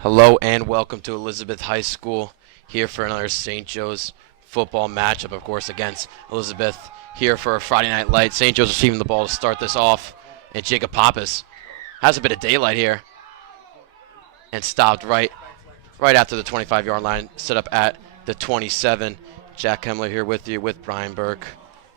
Hello and welcome to Elizabeth High School, here for another St. Joe's football matchup, of course, against Elizabeth, here for a Friday Night Light. St. Joe's receiving the ball to start this off, and Jacob Pappas has a bit of daylight here and stopped right after the 25-yard line, set up at the 27. Jack Kemmler here with you with Brian Burke.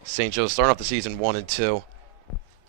St. Joe's starting off the season 1-2.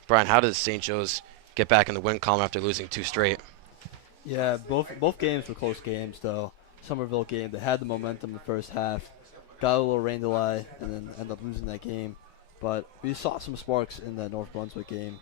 Brian, how does St. Joe's get back in the win column after losing two straight? Yeah, both games were close games though. Somerville game, they had the momentum in the first half, got a little rain delay, and then ended up losing that game. But we saw some sparks in that North Brunswick game,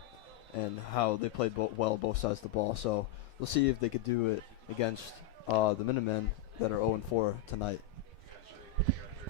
and how they played well both sides of the ball. So we'll see if they could do it against the Minutemen that are 0-4 tonight.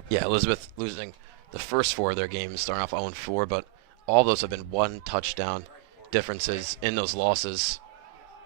Yeah, Elizabeth losing the first four of their games, starting off 0-4, but all those have been one touchdown differences in those losses.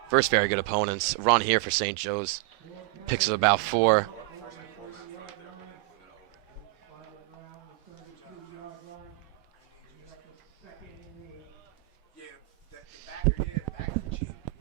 First very good opponents. Run here for St. Joe's. Picks of about 4.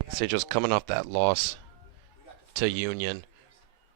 St. Joe's coming off that loss to Union.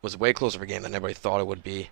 Was way closer of a game than everybody thought it would be.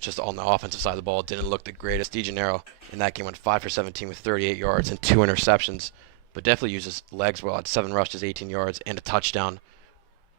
Just on the offensive side of the ball, didn't look the greatest. DeGennaro in that game went 5 for 17 with 38 yards and 2 interceptions, but definitely uses legs well. Had 7 rushes, 18 yards, and a touchdown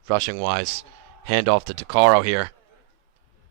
rushing-wise. Handoff to DeCaro here.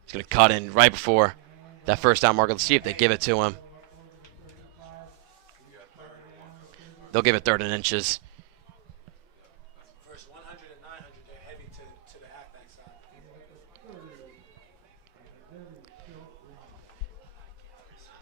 He's going to cut in right before that first down marker. Let's see if they give it to him. They'll give it 3rd and inches.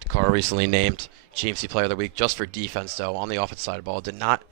DeCaro recently named GMC Player of the Week just for defense, though, on the offensive side of the ball. Did not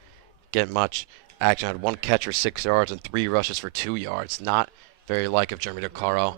get much action. Had 1 catch for 6 yards and 3 rushes for 2 yards. Not very like of Jeremy DeCaro.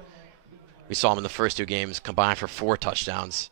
We saw him in the first 2 games combined for 4 touchdowns.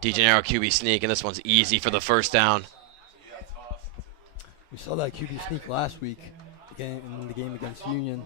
DeGennaro QB sneak, and this one's easy for the first down. We saw that QB sneak last week in the game against Union.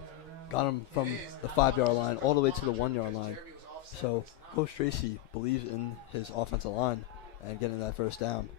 Got him from the 5-yard line all the way to the 1-yard line. So Coach Tracy believes in his offensive line and getting that first down.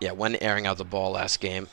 Yeah, when airing out the ball last game,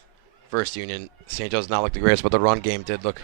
versus Union, St. Joe's not look the greatest, but the run game did look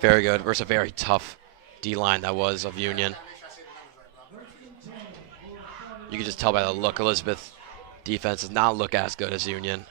very good versus a very tough D-line that was of Union. You can just tell by the look, Elizabeth defense does not look as good as Union.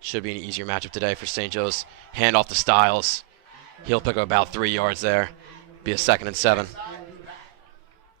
Should be an easier matchup today for St. Joe's. Hand off to Styles. He'll pick up about 3 yards there. Be a 2nd and 7.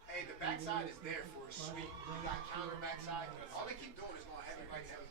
Hey, the backside is there for a sweep. You got counter backside. All they keep doing is going heavy right, heavy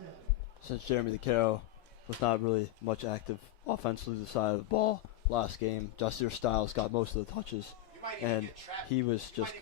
left. Since Jeremy DeCaro was not really much active offensively to the side of the ball last game, Justier Styles got most of the touches, and he was just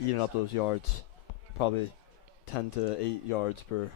eating up those yards, probably 10 to 8 yards per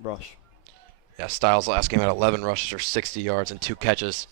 rush. Yeah, Styles last game had 11 rushes for 60 yards and 2 catches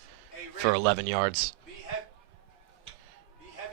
for 11 yards.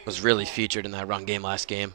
Was really featured in that run game last game.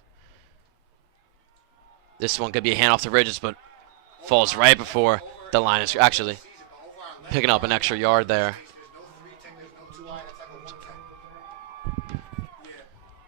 This one could be a handoff to Ridges, but falls right before the line is actually picking up an extra yard there.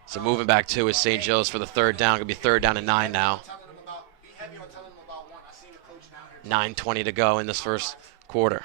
So moving back to is St. Joe's for the 3rd down. Going to be 3rd down and 9 now. 9:20 to go in this first quarter.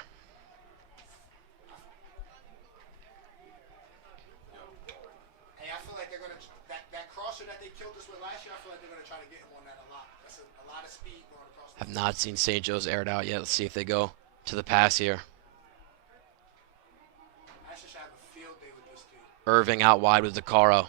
Hey, I feel like they're gonna that crosser that they killed us with last year. I feel like they're gonna try to get him on that a lot. That's a lot of speed going across. Have not seen St. Joe's aired out yet. Let's see if they go to the pass here. I should have a field day with this kid. Irving out wide with DeCaro.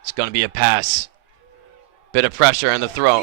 It's going to be a pass. Bit of pressure, and the throw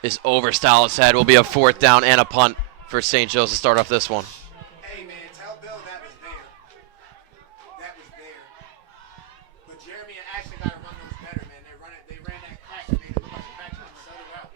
is over Styles' head. Will be a 4th down and a punt for St. Joe's to start off this one. Hey man, tell Bill that was there. That was there. But Jeremy and Ashley gotta run those better, man. They ran that crack and made it look like a crack and set it out.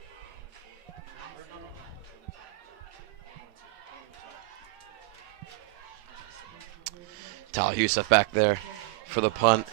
Tyler Youssef back there for the punt.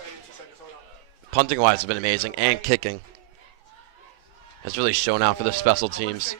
Punting-wise has been amazing, and kicking has really shown out for the special teams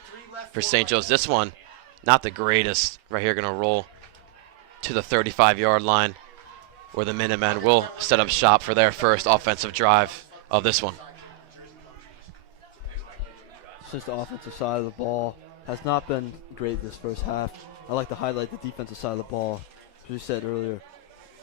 for St. Joe's. This one, not the greatest. Right here, going to roll to the 35-yard line, where the Minutemen will set up shop for their first offensive drive of this one. since the offensive side of the ball has not been great this first half. I like to highlight the defensive side of the ball. As we said earlier,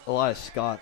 Elias Scott,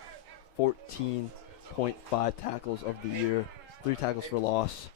14.5 tackles of the year, 3 tackles for loss.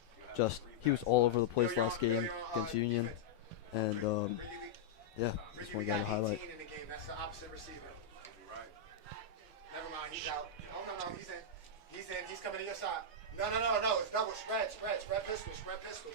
He was all over the place last game against Union. And, yeah, just one guy to highlight. That's the opposite receiver. Never mind, he's out. Oh, no, he's in. He's in. He's coming to your side. No. It's double. Spread pistol. Spread pistol.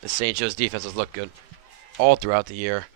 The St. Joe's defense has looked good all throughout the year.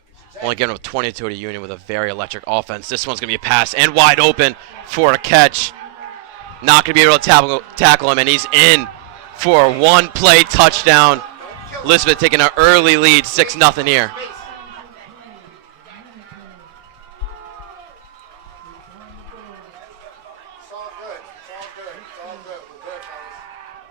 Only getting up 22 to Union with a very electric offense. This one's going to be a pass and wide open for a catch. Not going to be able to tackle him, and he's in for a one-play touchdown. Elizabeth taking an early lead, 6-0 here.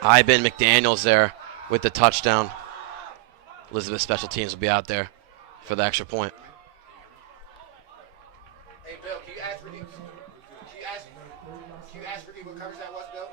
Iben McDaniels there with the touchdown. Elizabeth special teams will be out there for the extra point. Hey, Bill, can you ask Ricky? Can you ask Ricky what coverage that was, Bill?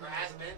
Or ask Ben?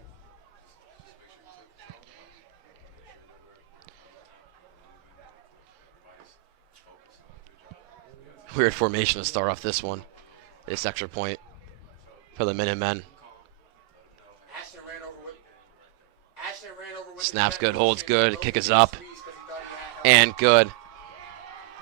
Weird formation to start off this extra point for the Minutemen. Snaps good, holds good, kick is up, and good.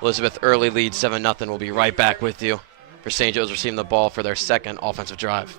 Elizabeth early lead, 7-0. We'll be right back with you for St. Joe's receiving the ball for their second offensive drive.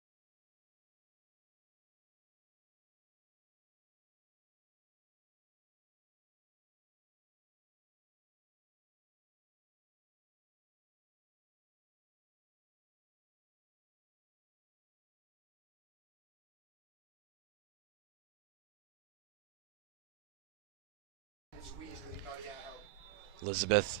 Elizabeth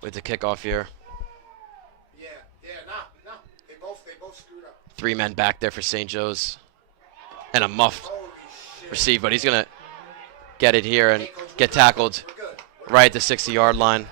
with the kickoff here. They both screwed up. 3 men back there for St. Joe's. And a muffed receive, but he's going to get it here and get tackled right at the 60-yard line.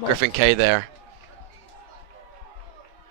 Griffin K there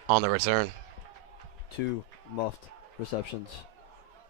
on the return. 2 muffed receptions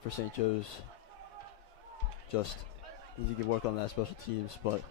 for St. Joe's. Just need to work on that special teams, but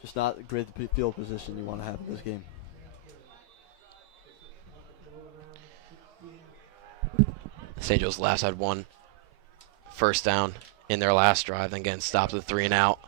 just not a great field position you want to have in this game. St. Joe's last had 1 first down in their last drive, then getting stopped with 3 and out.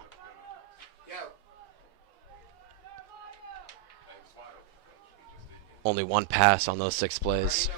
Only 1 pass on those 6 plays.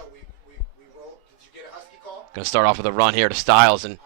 Going to start off with a run here to Stiles, and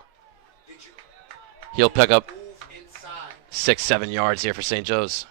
he'll pick up 6-7 yards here for St. Joe's.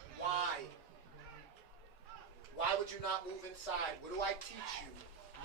Why would you not move inside? What do I teach you?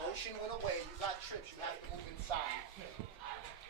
Motion went away. You got trips. You have to move inside.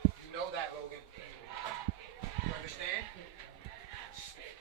You know that, Logan. You understand?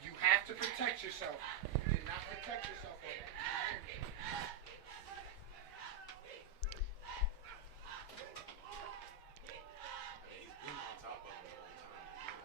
You have to protect yourself. You did not protect yourself on that.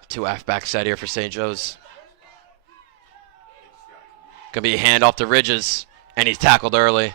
2 halfback set here for St. Joe's. Going to be a handoff to Ridges, and he's tackled early,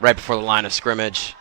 right before the line of scrimmage.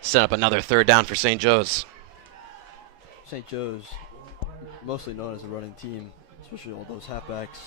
Set up another 3rd down for St. Joe's. St. Joe's, mostly known as a running team, especially all those halfbacks,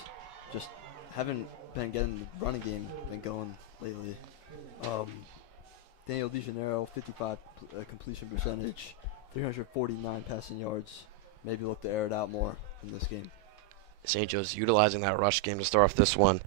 just haven't been getting the running game been going lately. Daniel DeGennaro, 55 completion percentage, 349 passing yards. Maybe look to air it out more in this game. St. Joe's utilizing that rush game to start off this one.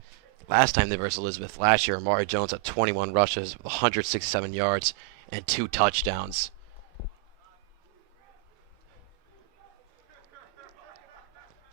Last time they versus Elizabeth last year, Amari Jones had 21 rushes with 167 yards and 2 touchdowns.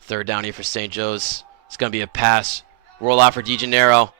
Third down here for St. Joe's. It's going to be a pass. Roll out for DeGennaro.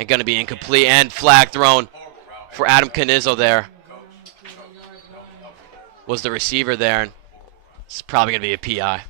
And going to be incomplete and flag thrown for Adam Canizzo there. Was the receiver there. And it's probably going to be a PI.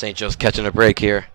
St. Joe's catching a break here.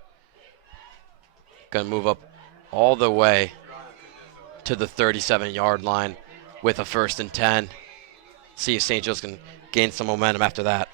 Going to move up all the way to the 37-yard line with a 1st and 10. See if St. Joe's can gain some momentum after that.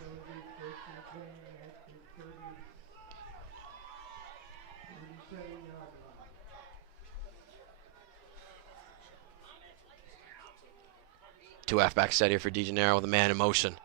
Two halfback set here for DeGennaro with a man in motion.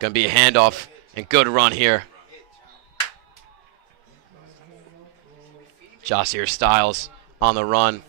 Going to be a handoff and good run here. Jossier Styles on the run.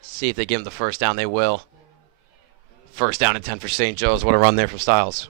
See if they give him the 1st down. They will. 1st down and 10 for St. Joe's. What a run there from Styles.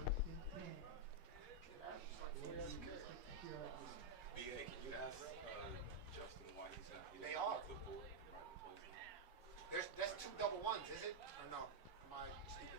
That's 2 double ones, is it? Or no? Am I stupid?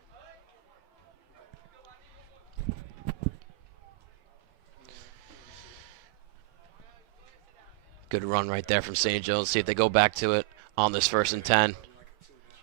Good run right there from St. Joe's. See if they go back to it on this 1st and 10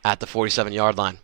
at the 47-yard line.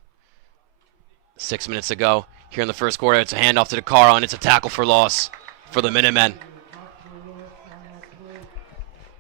6 minutes to go here in the 1st quarter. It's a handoff to DeCaro, and it's a tackle for loss for the Minutemen.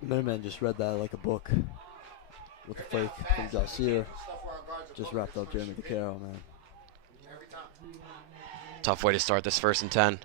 Minutemen just read that like a book with the fake from Jossier. Just wrapped up Jeremy DeCaro, man. Tough way to start this 1st and 10.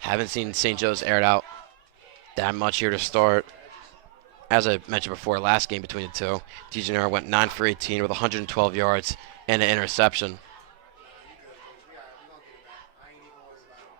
Haven't seen St. Joe's aired out that much here to start. As I mentioned before, last game between the two, DeGennaro went 9 for 18 with 112 yards and an interception.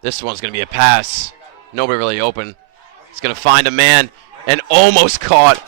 This one's going to be a pass. Nobody really open. He's going to find a man and almost caught,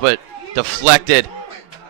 but deflected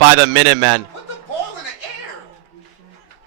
by the Minutemen.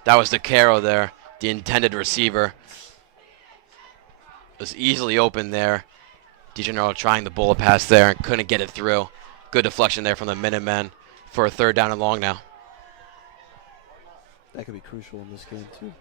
That was DeCaro there, the intended receiver. Was easily open there. DeGennaro trying the bullet pass there and couldn't get it through. Good deflection there from the Minutemen for a 3rd down and long now. That could be crucial in this game, too.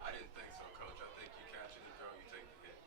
I didn't think so, Coach. I think you catch it and throw, you take the hit.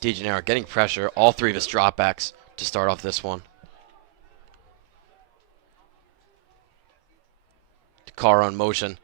DeGennaro getting pressure, all 3 of his dropbacks to start off this one. DeCaro in motion,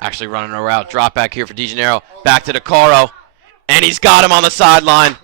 actually running a route. Drop back here for DeGennaro, back to DeCaro, and he's got him on the sideline.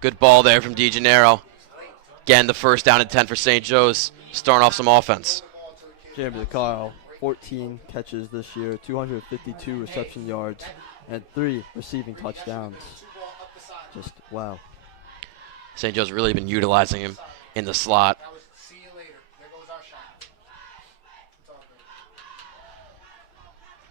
Good ball there from DeGennaro. Again, the 1st down and 10 for St. Joe's, starting off some offense. Jeremy DeCaro, 14 catches this year, 252 reception yards, and 3 receiving touchdowns. Just, wow. St. Joe's really been utilizing him in the slot.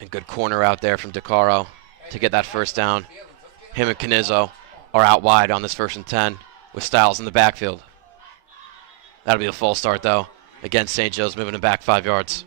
And good corner out there from DeCaro to get that 1st down. Him and Canizzo are out wide on this 1st and 10 with Styles in the backfield. That'll be a false start, though. Again, St. Joe's moving it back 5 yards.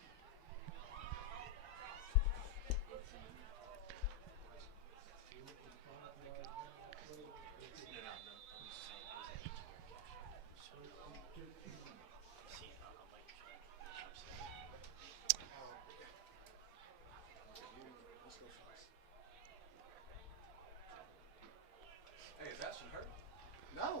No,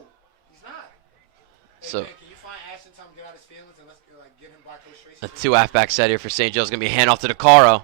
he's not. So Can you find Ashton, tell him to get out his feelings, and let's get him by Coach Tracy? a 2 halfback set here for St. Joe's. Going to be a handoff to DeCaro.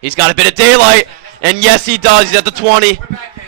He's got a bit of daylight, and yes, he does. He's at the 20,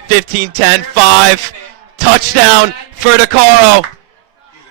15, 10, 5. Touchdown for DeCaro.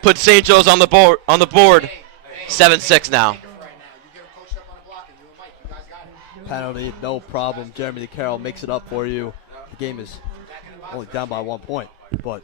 Put St. Joe's on the board. 7-6 now. Penalty, no problem. Jeremy DeCaro makes it up for you. The game is only down by 1 point, but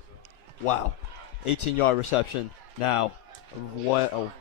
wow. 18-yard reception. Now, what a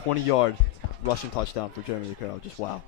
20-yard rushing touchdown for Jeremy DeCaro. Just wow.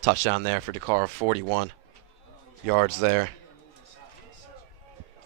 Touchdown there for DeCaro, 41 yards there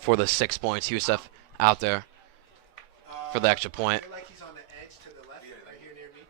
for the 6 points. Youssef out there for the extra point. I feel like he's on the edge to the left, right here near me.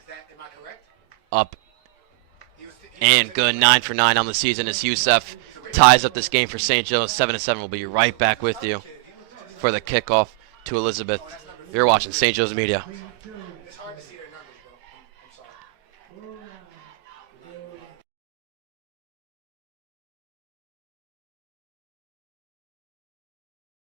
Is that Up and good. 9 for 9 on the season as Youssef ties up this game for St. Joe's. 7-7. We'll be right back with you for the kickoff to Elizabeth. You're watching St. Joe's Media. It's hard to see their numbers, bro. I'm sorry.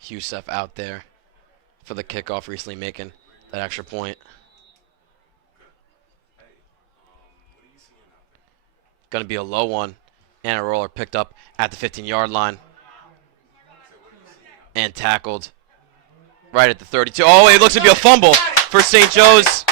Youssef out there for the kickoff, recently making that extra point. Going to be a low one, and a roller picked up at the 15-yard line and tackled right at the 32. Oh, it looks to be a fumble for St. Joe's.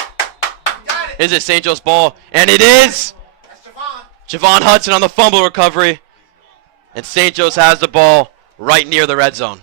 Is it St. Joe's ball? And it is. That's Javon. Javon Hudson on the fumble recovery. And St. Joe's has the ball right near the red zone.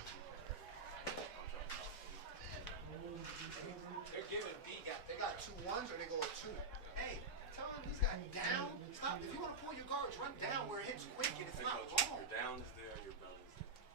They're giving B-gap. They got 2 1s or they go 2. Hey, tell him he's got down. Stop. If you want to pull your guards, run down where it hits quick and it's not long. Your down is there, your belly is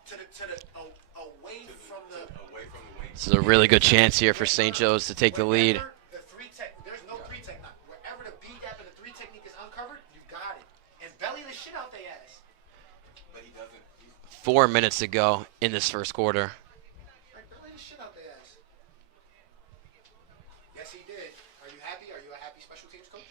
there. To the away from the. Away from the wing. This is a really good chance here for St. Joe's to take the lead. Wherever the there's no 3 technique. Wherever the B-gap and the 3 technique is uncovered, you got it. And belly the shit out their ass. But he doesn't. 4 minutes to go in this first quarter. Like, belly the shit out their ass. Yes, he did. Are you happy? Are you a happy special teams coach?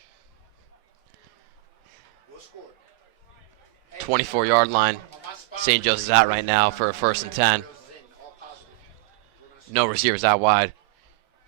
We'll score. Hey, 24-yard line. on my spot, St. Joe's is out right now for a 1st and 10. all positive. We're gonna No receivers out wide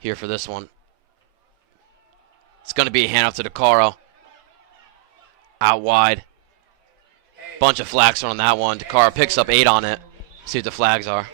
here for this one. It's going to be a handoff to DeCaro. Out wide. Bunch of flags on that one. DeCaro picks up 8 on it. See what the flags are.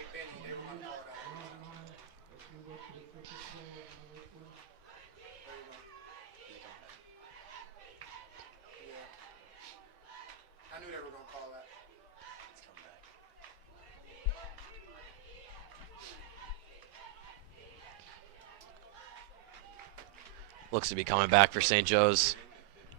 I knew they were gonna call that. Looks to be coming back for St. Joe's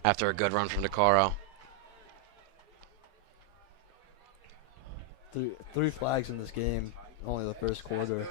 after a good run from DeCaro. Three flags in this game, only the first quarter.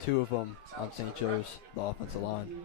2 of them on St. Joe's, the offensive line.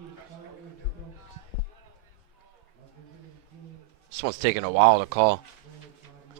This one's taking a while to call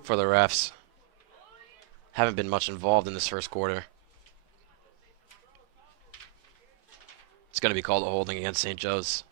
for the refs. Haven't been much involved in this first quarter. It's going to be called a holding against St. Joe's.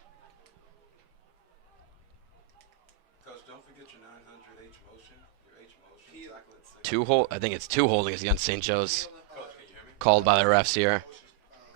Coach, don't forget your 900 H motion. Your H motion. I think it's 2 holdings against St. Joe's Coach, can you hear me? called by the refs here.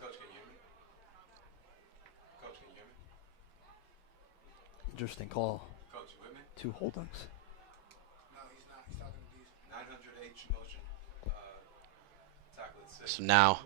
Coach, can you hear me? Coach, can you hear me? Interesting call. Coach, you with me? 2 holdings. No, he's not. He's talking to these. 900 H motion. Tackle at 6. So now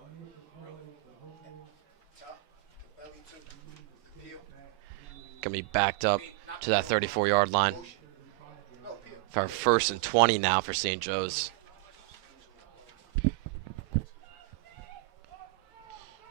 Tough. Belly too. Peel. going to be backed up to that 34-yard line. No, peel. For our 1st and 20 now for St. Joe's.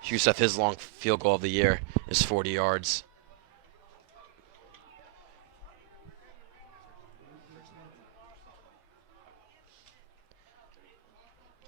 Youssef, his long field goal of the year is 40 yards.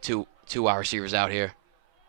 Two wide receivers out here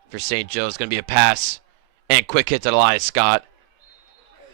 for St. Joe's. Going to be a pass and quick hit to Elias Scott.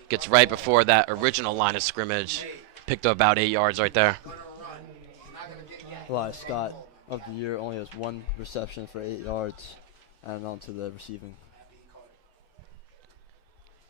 Gets right before that original line of scrimmage. Picked up about 8 yards right there. Gonna run. He's not gonna get yak. Elias Scott of the year only has 1 reception for 8 yards, and on to the receiving.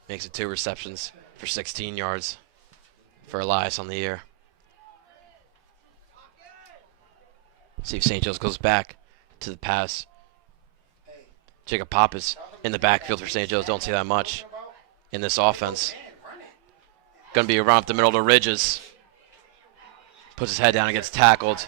Makes it 2 receptions for 16 yards for Elias on the year. See if St. Joe's goes back to the pass. Jacob Pop is in the backfield for St. Joe's. Don't see that much. in this offense. Going to be around up the middle to Ridges. Puts his head down and gets tackled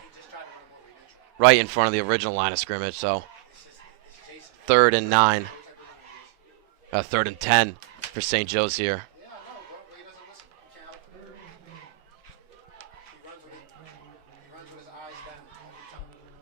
right in front of the original line of scrimmage. So 3rd and 9. 3rd and 10 for St. Joe's here.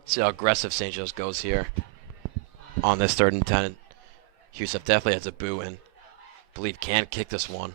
See how aggressive St. Joe's goes here on this 3rd and 10. Yusuf definitely has a boo in. Believe can kick this one.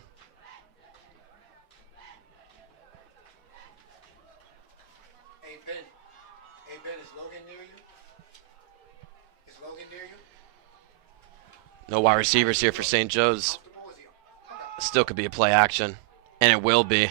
Hey Ben, is Logan near you? Is Logan near you? No wide receivers here for St. Joe's. Still could be a play action, and it will be.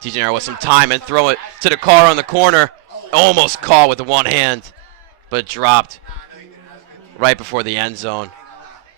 TJ Nero with some time and throw it to the car on the corner. Almost caught with the one hand, but dropped right before the end zone.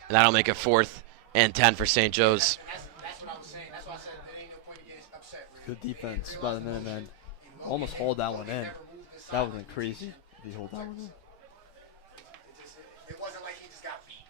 And that'll make it 4th and 10 for St. Joe's. That's what I was saying. That's why I said there ain't no point in getting upset. Good defense by the Minutemen. Almost hauled that one in. That would have been crazy if he hauled that one in. It wasn't like he just got beat.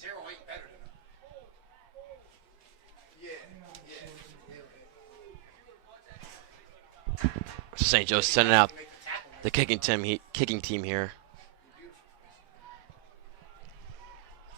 0 ain't better than him. Yeah. St. Joe's sending out the kicking team here.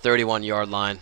31-yard line.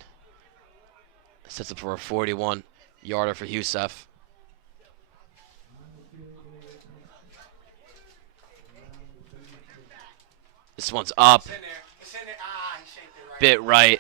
Sets up for a 41-yarder for Yusuf. This one's up. Bit right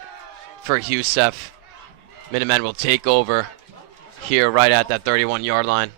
for Yusuf. Minutemen will take over here right at that 31-yard line.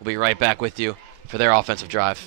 We'll be right back with you for their offensive drive.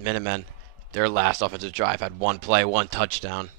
Minutemen, their last offensive drive had 1 play, 1 touchdown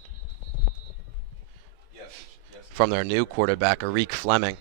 from their new quarterback, Arik Fleming.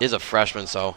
Is a freshman, so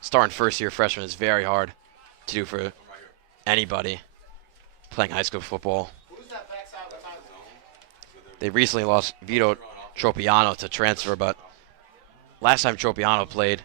starting first-year freshman is very hard to do for anybody playing high school football. They recently lost Vito Tropiano to transfer, but last time Tropiano played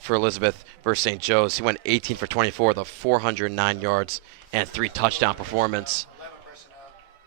for Elizabeth versus St. Joe's, he went 18 for 24 with a 409 yards and 3 touchdown performance.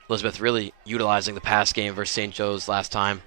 Elizabeth really utilizing the pass game versus St. Joe's last time,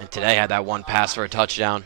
and today had that 1 pass for a touchdown.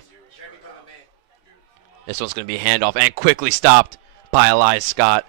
This one's going to be a handoff and quickly stopped by Elias Scott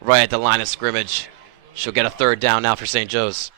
right at the line of scrimmage. She'll get a 3rd down now for St. Joe's.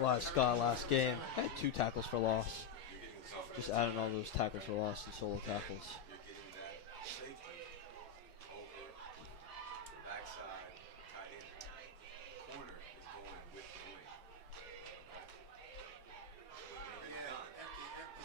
Elias Scott last game had 2 tackles for loss. Just adding all those tackles for loss and solo tackles.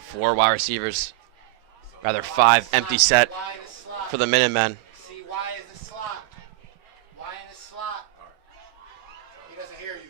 Four wide receivers, rather 5 empty set for the Minutemen. See, why is the slot? Why in the slot? He doesn't hear you.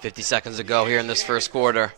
50 seconds to go here in this first quarter.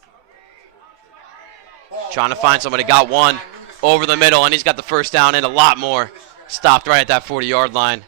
Trying to find somebody, got one over the middle, and he's got the first down and a lot more. Stopped right at that 40-yard line.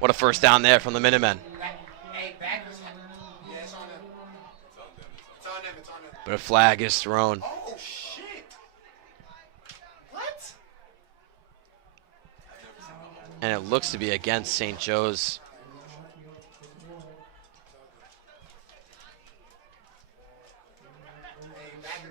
What a first down there from the Minutemen. Hey, backers. Yeah, it's on them. It's on them. It's on them. But a flag is thrown. Oh, shit. What? And it looks to be against St. Joe's.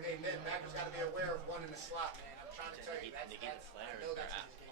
Hey, backers got to be aware of one in the slot, man. I'm trying to tell you. I know that's in this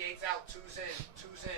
game. 88's out. Two's in.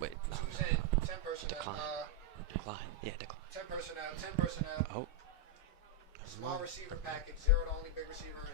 Wait, no. Two's in. 10 personnel. Decline. Yeah, decline. 10 personnel. Oh. Small receiver package. 0 to only big receiver in.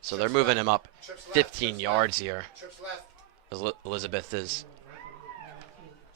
So they're moving him up Trips left, 15 trips yards left. here. Trips left. Elizabeth is.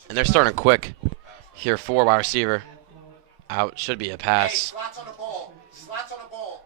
And they're starting quick. Here, 4 wide receiver. Out. Should be a Hey, pass. slots on the ball. Slots on the ball.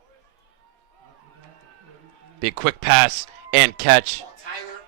Big quick pass and catch. Tyler.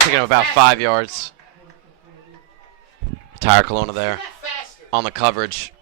Picking up about 5 yards. Tyler Colonna there Faster. on the coverage.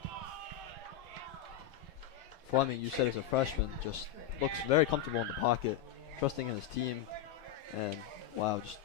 Fleming, you said as a freshman, just looks very comfortable in the pocket, trusting in his team, and wow, just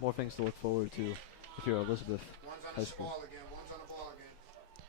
more things to look forward to if you're Elizabeth One's on High the School. ball again. One's on the ball again.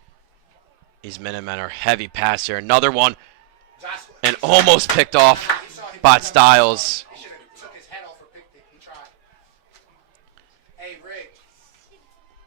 These Minutemen are heavy pass here. Another one, Josh, and almost picked off by Styles. he should have took his head off or picked it. He tried. Hey, Rick.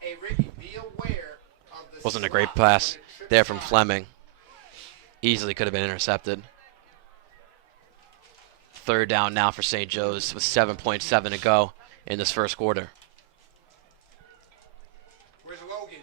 Hey, Ricky, be aware of the Wasn't a great slot pass when it trips there from out. Fleming. Easily could have been intercepted. 3rd down now for St. Joe's with 7.7 to go in this first quarter. Where's Logan?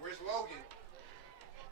Where's Logan?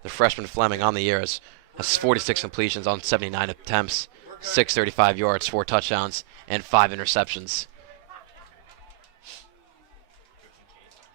The freshman Fleming on the year has 46 completions on 79 attempts, 635 yards, 4 touchdowns, and 5 interceptions.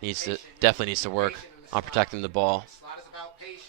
Definitely needs to work on protecting the ball. Slot is about patience.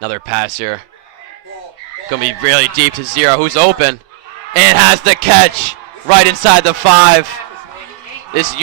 Another pass here. Ball. Going to be really deep to Zero, who's open and has the catch right inside the 5. This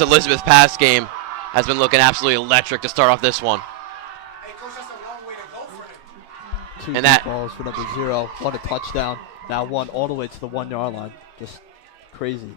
Elizabeth pass game has been looking absolutely electric to start off this one. Hey, Coach, that's a long way to go for him. 2 And deep that- balls for number 0, 1 a touchdown, now 1 all the way to the 1-yard line. Just crazy.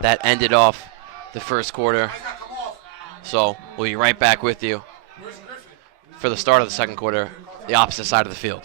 That ended off the first quarter. Why's that come off? So we'll be right back with you Where's Griffin? for the start of the second quarter, the opposite side of the field.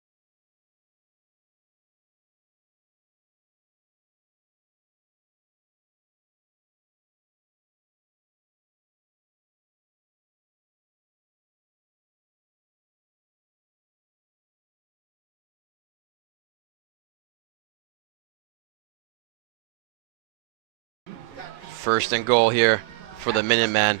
First and goal here for the Minutemen.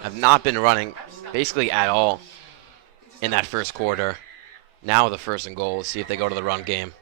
Have not been running basically at all in that first quarter. Now the first and goal. Let's see if they go to the run game.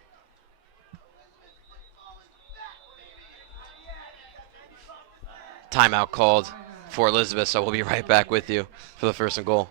Timeout called for Elizabeth, so we'll be right back with you for the first and goal.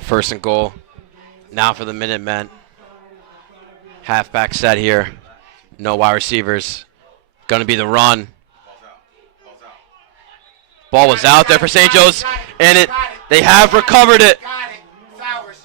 First and goal. Now for the Minutemen. Halfback set here. No wide receivers. Going to be the run. Ball was out there for St. Joe's, and they have recovered it. Got it. Flowers.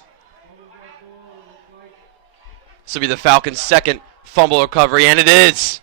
This will be the Falcons' second fumble recovery, and it is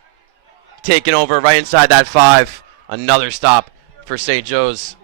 taken over right inside that 5. Another stop for St. Joe's,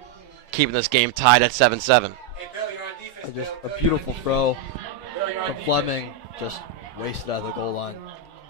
keeping this game tied at 7-7. Hey, Bill, you're on defense. And just Bill. a Bill, beautiful you're on throw defense. Bill, you're on from defense. Fleming, just wasted out of the goal line.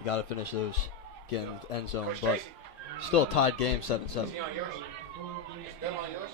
You got to finish those, get in the end zone, Coach but Tracy, still a tied game, 7-7. is he on yours? Is Bill on yours?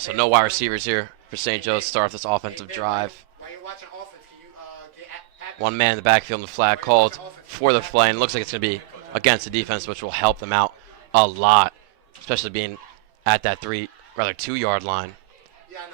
So no wide receivers here for St. Joe's to start this offensive drive. While you're watching offense, can you get One man in the backfield and the flag called for the play, and it looks like it's going to be against the defense, which will help them out a lot, especially being at that 2-yard line.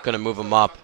Going to move them up.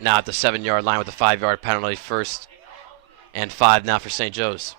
Now at the 7-yard line with a 5-yard penalty. 1st and 5 now for St. Joe's.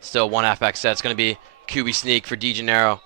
Still one halfback set. It's going to be QB sneak for DeGennaro.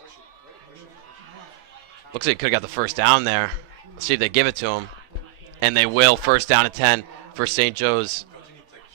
Looks like he could have got the first down there. Let's see if they give it to him. And they will. 1st down and 10 for St. Joe's.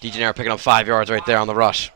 DeGennaro picking up 5 yards right there on the rush.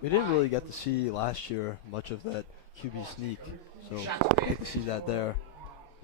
We didn't really get to see last year much of that QB sneak, so good to see that there.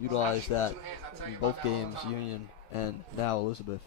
Utilize that in both games, Union and now Elizabeth.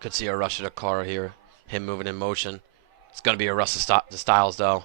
Could see a rush to the car here. Him moving in motion. It's going to be a rush to Styles, though.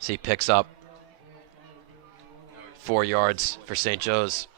See, picks up 4 yards for St. Joe's.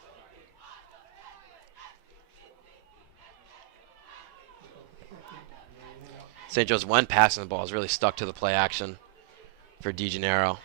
St. Joe's, when passing the ball, is really stuck to the play action for DeGennaro.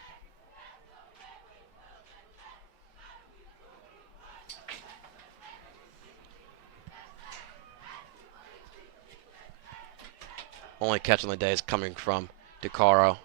Only catch on the day is coming from DeCaro.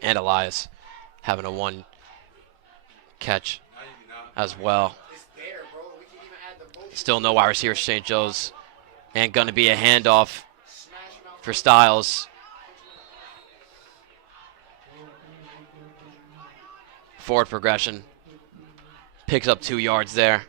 And Elias having a 1 catch as well. Still no wide receiver for St. Joe's. And going to be a handoff for Styles. Forward progression. Picks up 2 yards there.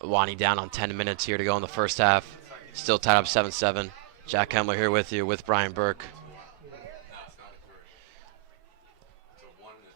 Winding down on 10 minutes here to go in the first half. Still tied up 7-7. Jack Hemler here with you with Brian Burke.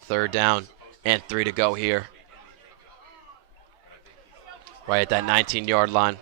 3rd down and 3 to go here. Right at that 19-yard line.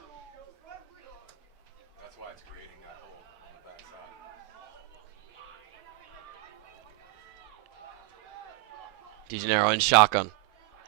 DeGennaro in shotgun.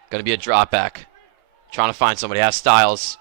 Going to be a drop back. Trying to find somebody. Has Styles,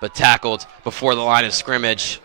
but tackled before the line of scrimmage.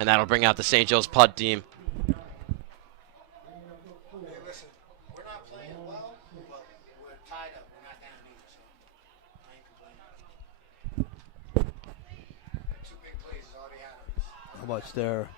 And that'll bring out the St. Joe's punt team. Hey, listen, we're not playing well, but we're tied up. We're not down either, so I ain't complaining. 2 big plays is all they had on us. How much there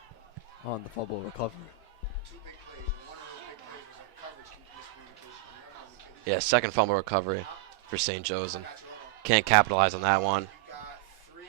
on the fumble recovery? 2 big plays. And one of those big plays was a coverage miscommunication. Yeah, 2nd fumble recovery for St. Joe's, and can't capitalize on that one. You got 3.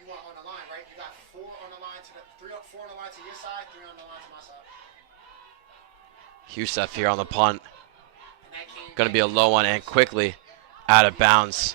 You want on the line, right? You got 4 on the line to the 4 on the line to your side, 3 on the line to my side. Yusef here on the punt. And that came Going to be a low one and quickly out of bounds.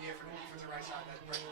Yeah, for the defensive right side, that's pressure.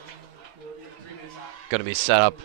3 minutes out. Going to be set up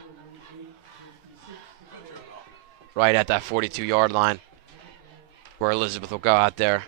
right at that 42-yard line, where Elizabeth will go out there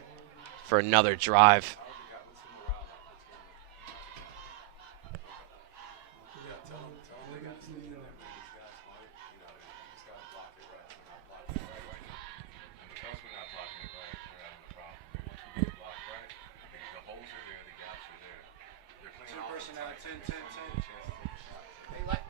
for another drive.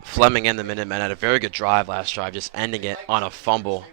Fleming and the Minutemen had a very good drive last drive, just ending it on a fumble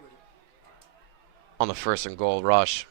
on the 1st and goal rush.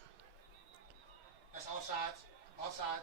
That's all sides. All sides.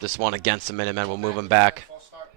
This one against the Minutemen will move him back. False start.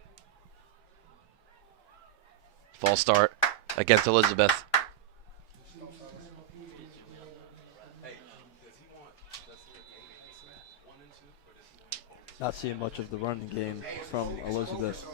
False start against Elizabeth. Not seeing much of the running game from Elizabeth.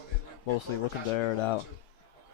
Mostly looking to air it out.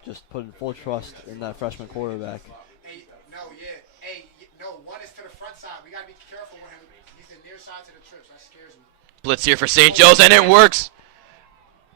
Just putting full trust in that freshman quarterback. Hey, no, yeah. Hey, no, one is to the front side. We got to be careful with him. He's the near side to the trips. That scares me. Blitz here for St. Joe's, and it works.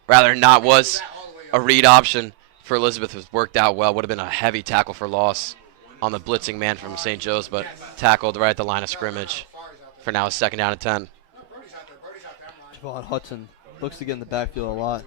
Rather not was a read option for Elizabeth has worked out well. Would have been a heavy tackle for loss on the blitzing man from St. Joe's, but tackled right at the line of scrimmage. For now, a 2nd down and 10. Javon Hudson looks to get in the backfield a lot.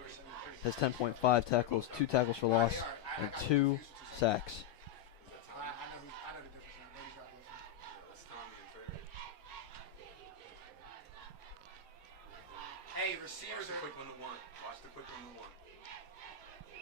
Has 10.5 tackles, 2 tackles for loss, and 2 sacks.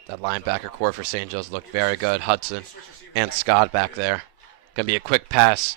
That linebacker core for St. Joe's looked very good. Hudson and Scott back there. Going to be a quick pass.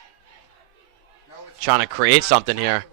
Trying to create something here.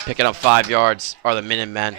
Picking up 5 yards are the Minutemen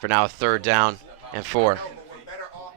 for now a 3rd down and 4. We're better off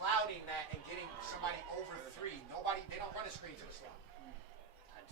clouding that and getting somebody over 3. They don't run a screen to the slot,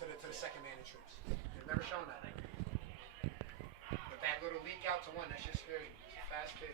to the second man in trips. They've never shown that. But that little leak out to 1, that's just scary. It's a fast pitch.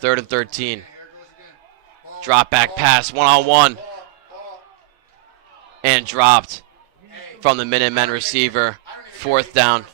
Third and 13. Drop back pass, 1-on-1. And dropped from the Minutemen receiver. 4th down.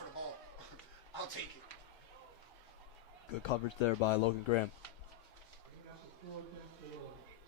Good coverage there by Logan Graham.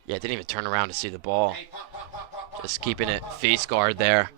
Yeah, didn't even turn around to see the ball. Just keeping it face guard there.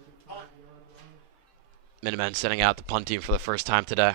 Minutemen sending out the punt team for the first time today.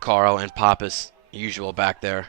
Caro and Pappas, usual back there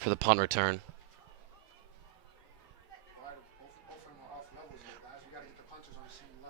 for the punt return.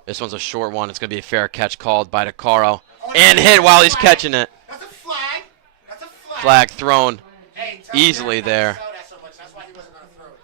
This one's a short one. It's going to be a fair catch called by DeCaro. And hit while he's catching it. That's a flag. That's a flag. Flag thrown Hey, easily there. That's why he wasn't going to throw it.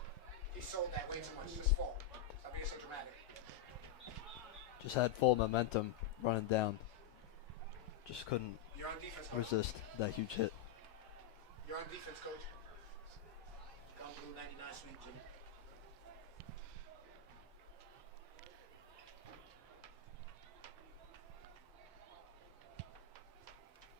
He sold that way too much. It's his fault. Stop being so dramatic. Just had full momentum running down. Just couldn't You're on defense, coach. resist that huge hit. You're on defense, coach. Gone blue 99 sweep, Jimmy.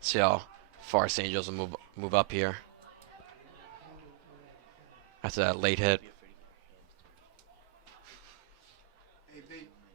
See how far St. Joe's will move up here after that late hit. Hey,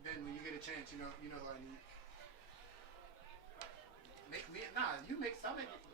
Ben, when you get a chance, you know what I need.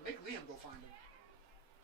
Make Liam go find him.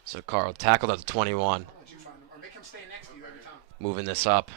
So Carl tackled at the 21, I'll let you find him. Or make him stay next to you every time. moving this up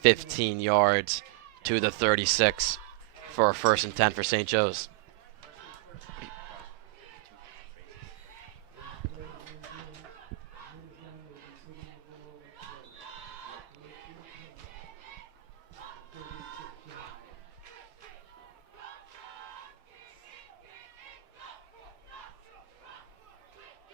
15 yards to the 36 for a 1st and 10 for St. Joe's.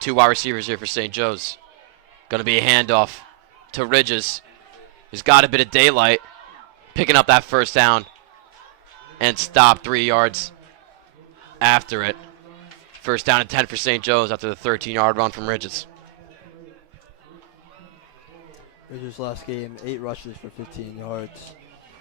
Two wide receivers here for St. Joe's. Going to be a handoff to Ridges. He's got a bit of daylight. Picking up that 1st down. And stopped 3 yards after it. 1st down and 10 for St. Joe's after the 13-yard run from Ridges. Ridges last game, 8 rushes for 15 yards.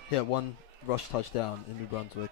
He had 1 rush touchdown in New Brunswick.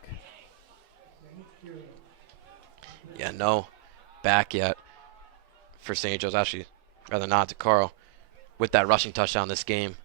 Yeah, no back yet for St. Joe's. Actually, rather not to Carl. With that rushing touchdown this game,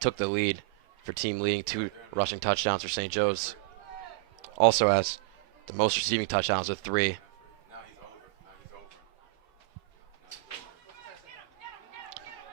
took the lead for team leading 2 rushing touchdowns for St. Joe's. Also has the most receiving touchdowns with 3.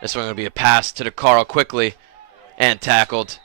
This one going to be a pass to Carl quickly and tackled,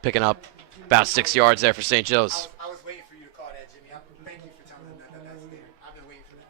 picking up about 6 yards there for St. Joe's. I was waiting for you to call that, Jimmy. Thank you for telling me that's there. I've been waiting for that.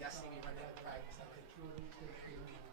Y'all see me run that in practice.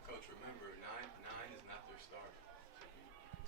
Coach, remember, nine is not their start.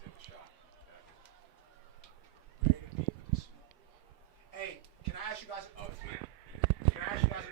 Take a shot. Hey, can I ask you guys? Oh, it's man. Can I ask you guys?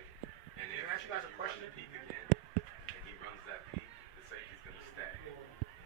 And Can I ask you guys a question? The peak again, and he runs that peak, the safety's going to stay.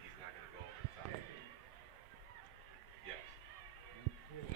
He's not going to go over the top. Yes.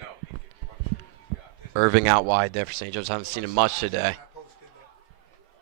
No, if you run the screws, he's got this. Irving out wide there for St. Joe's. Haven't seen him much today. I posted that.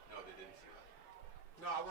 No, they didn't see that. No, I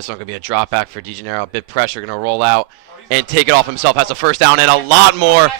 This one could be a drop back for DeGennaro. Bit pressure, going to roll out and take it off himself. Has a first down and a lot more.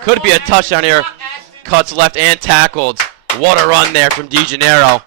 Could be a touchdown here. Cuts left and tackled. What a run there from DeGennaro.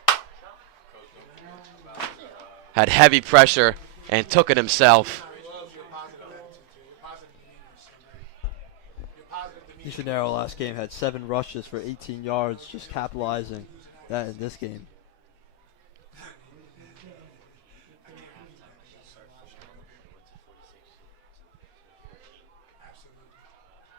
Had heavy pressure and took it himself. DeGennaro last game had 7 rushes for 18 yards, just capitalizing that in this game.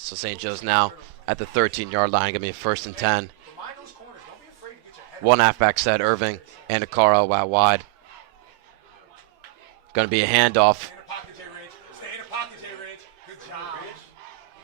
So St. Joe's now at the 13-yard line. Going to be a 1st and 10. One halfback set, Irving and Akaro out wide. Going to be a handoff.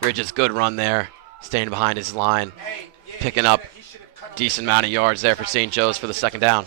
Ridge's good run there, staying behind his line, picking up decent amount of yards there for St. Joe's for the 2nd down.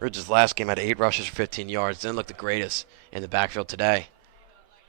Ridge's last game had 8 rushes for 15 yards. Didn't look the greatest in the backfield today.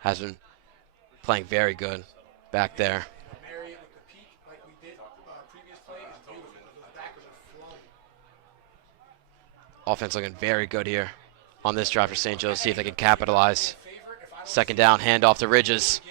Has been playing very good back there. Offense looking very good here on this drive for St. Joe's. See if they can capitalize. 2nd down, handoff to Ridges.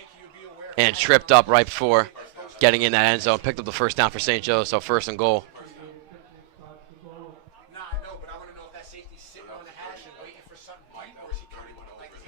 And tripped up right before getting in that end zone. Picked up the 1st down for St. Joe's, so 1st and goal.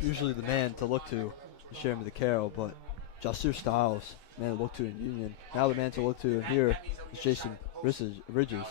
Usually the man to look to is Jeremy DeCarroll, but Jasir Styles, man to look to in Union. Now the man to look to here is Jason Ridges.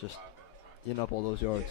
Just eating up all those yards.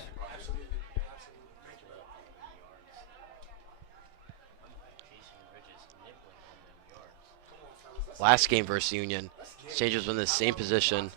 Last game versus Union, St. Joe's was in the same position.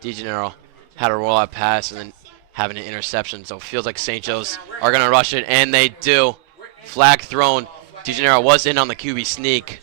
DeGennaro had a rollout pass and then having an interception, so it feels like St. Joe's are going to rush it, and they do. Flag thrown. DeGennaro was in on the QB sneak.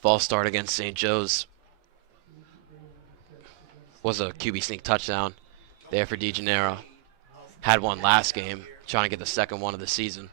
False start against St. Joe's. Was a QB sneak touchdown there for DeGennaro. Had one last game, trying to get the 2nd one of the season.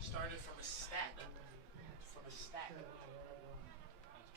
Started from a stack.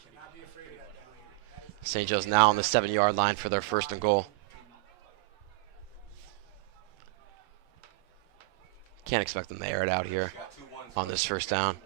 Cannot be afraid of that down here. St. Joe's now on the 7-yard line for their 1st and goal. Can't expect them to air it out here on this 1st down.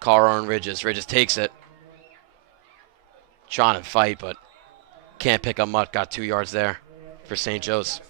Carr and Ridges. Ridges takes it. Trying to fight, but can't pick up much. Got 2 yards there for St. Joe's.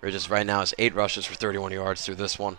Ridges right now has 8 rushes for 31 yards through this one.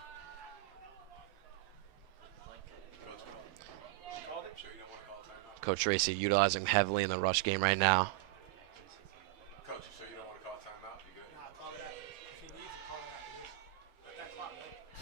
Coach Tracy utilizing heavily in the rush game right now. Coach, you sure you don't want to call timeout? You good?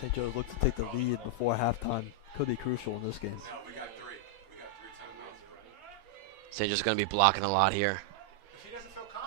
St. Joe's looked to take the lead before halftime. Could be crucial in this game. No, we got 3. We got 3 timeouts already. St. Joe's going to be blocking a lot here.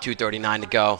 2:39 to go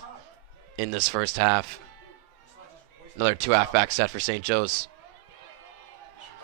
in this 1st half. Another 2 halfback set for St. Joe's.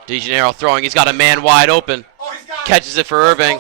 DeGennaro throwing. He's got a man wide open. Catches it for Irving,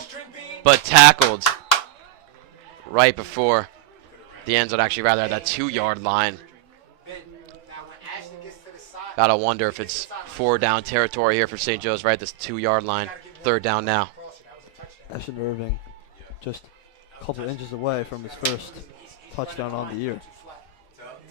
but tackled right before the end zone. Actually, rather at that 2-yard line. Gotta wonder if it's 4-down territory here for St. Joe's, right at this 2-yard line. 3rd down now. Ashton Irving just a couple inches away from his 1st touchdown on the year.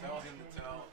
Tell him to tell.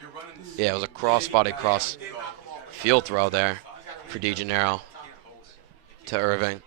You're running this. Yeah, it was a cross-body cross field throw there for DeGennaro to Irving.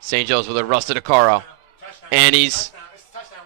St. Joe's with a Rusted Akaro. And he's Touchdown. It's a touchdown.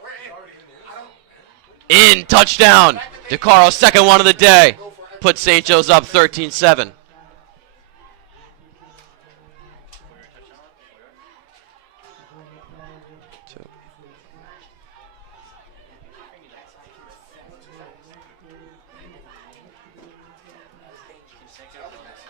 We're in. in. Touchdown. DeCaro's second one of the day. Put St. Joe's up 13-7.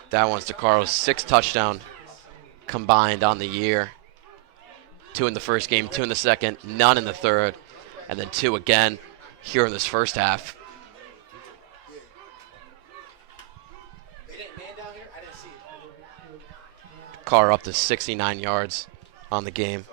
That one's DeCaro's 6th touchdown combined on the year. 2 in the first game, 2 in the second, none in the third, and then 2 again here in this first half. They didn't man down here? I didn't see it. Carr up to 69 yards on the game.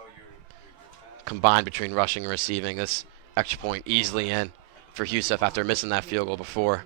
Combined between rushing and receiving. This extra point easily in for Youssef after missing that field goal before.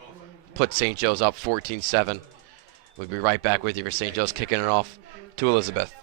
Put St. Joe's up 14-7. We'll be right back with you for St. Joe's kicking it off to Elizabeth.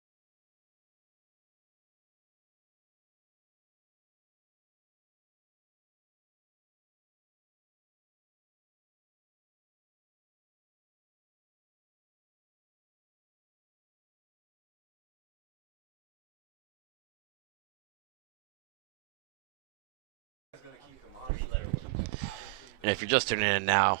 And if you're just tuning in now,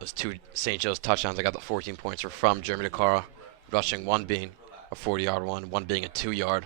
those 2 St. Joe's touchdowns, I got the 14 points were from Jeremy DeCaro, rushing, 1 being a 40-yard one being a 2-yard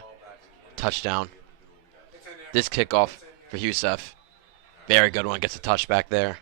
touchdown. This kickoff for Youssef, very good one, gets a touchback there.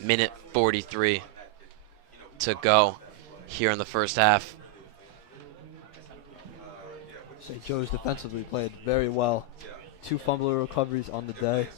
Minute 43 to go here in the first half. St. Joe's defensively played very well. 2 fumble recoveries on the day.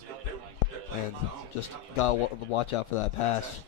And just got to watch out for that pass.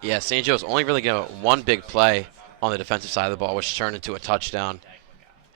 Yeah, St. Joe's only really got 1 big play on the defensive side of the ball, which turned into a touchdown.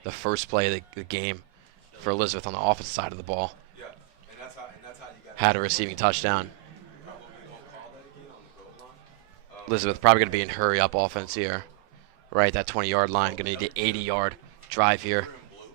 The first play of the game for Elizabeth on the offensive side of the ball. Had a receiving touchdown. Elizabeth probably going to be in hurry-up offense here. Right, that 20-yard line. Going to need the 80-yard drive here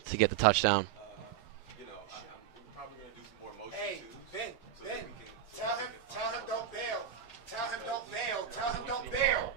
to get the touchdown. Hey, Ben, tell him don't bail. Tell him don't bail. Tell him don't bail.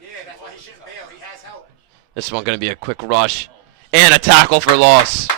Yeah, that's why he shouldn't bail. He has help. This one going to be a quick rush and a tackle for loss.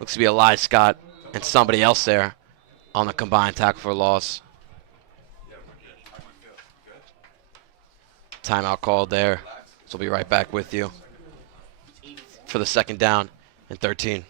Looks to be Eli Scott and somebody else there on the combined tackle for loss. Timeout called there. So we'll be right back with you for the 2nd down and 13.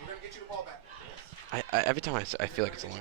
We're gonna get you the ball back. Every time I feel like it's a long.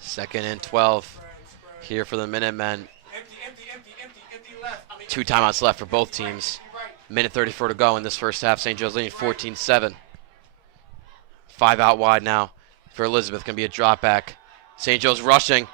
2nd and 12 here for the Minutemen. Empty left. 2 timeouts left for both teams. Minute 34 to go in this first half. St. Joe's leading 14-7. 5 out wide now for Elizabeth. Going to be a drop back. St. Joe's rushing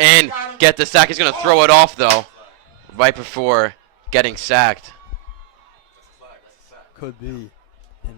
and get the sack. He's going to throw it off, though, right before getting sacked. Could be an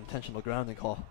intentional grounding call.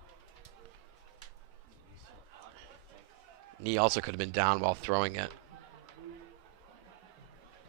Knee also could have been down while throwing it.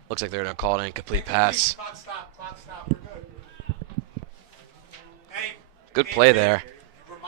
Looks like they're going to call it an incomplete pass. Clock stop. We're good. Hey, Good play there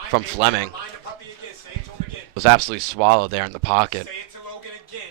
from Fleming. remind the puppy again. Say it to him again. Was absolutely swallowed there in the pocket. Say it to Logan again.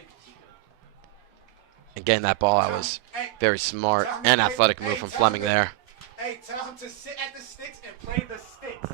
And getting that ball out was very smart and athletic move from Fleming there. Hey, tell him to sit at the sticks and play the sticks.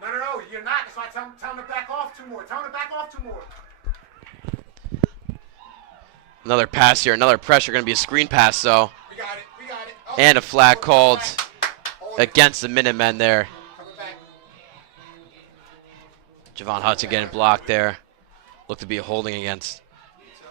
No, you're not. That's why tell him to back off 2 more. Tell him to back off 2 more. Another pass here, another pressure, going to be a screen pass though. We got it. Oh, And a flag called against the Minutemen there. Coming back. Javon Hudson getting blocked there. Looked to be a holding against,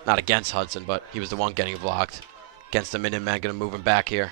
not against Hudson, but he was the one getting blocked. Against the Minutemen, going to move him back here.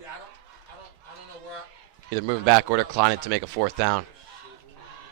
Yeah, I don't know where. Either moving back or declining to make a 4th down.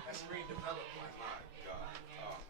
That screen developed.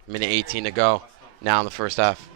Minute 18 to go now in the first half.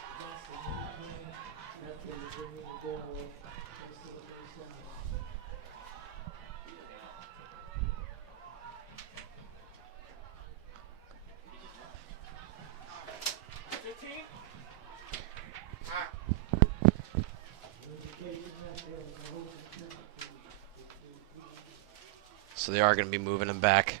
So they are going to be moving him back.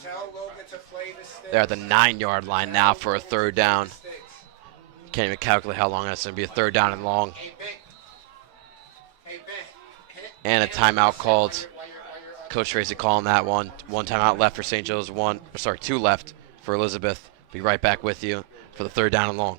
Tell Logan to play the sticks. They're at the 9-yard line now for a 3rd down. Can't even calculate how long that's going to be, a 3rd down and long. Hey, Ben. And a timeout called. Coach Tracy calling that one. 1 timeout left for St. Joe's, 2 left for Elizabeth. Be right back with you for the 3rd down and long.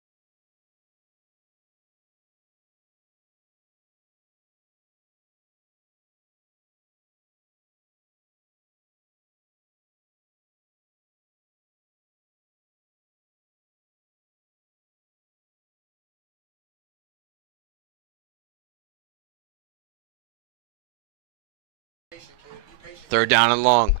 Third down and long. Going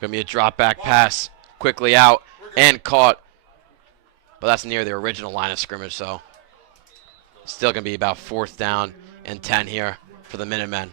to be a drop back pass. Quickly out and caught. But that's near the original line of scrimmage, so still going to be about 4th down and 10 here for the Minutemen.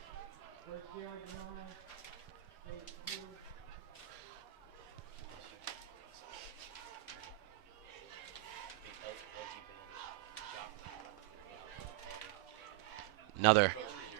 Another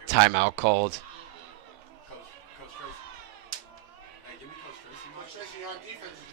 timeout called.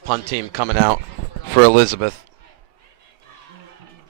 Punt team coming out for Elizabeth.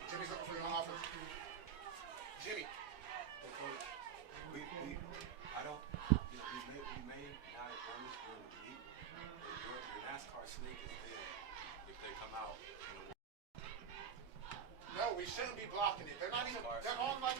Jimmy's looking for your offense. Jimmy. I don't. We may not have done this during the week. Your NASCAR sneak is there if they come out. No, we shouldn't be blocking it. They're not even. They're on like.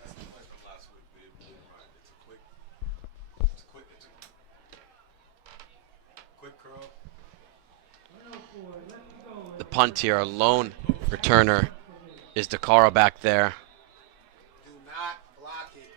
That's the play from last week. We didn't move right. It's a quick curl. The punt here, a lone returner, is DeCaro back there. Do not block it.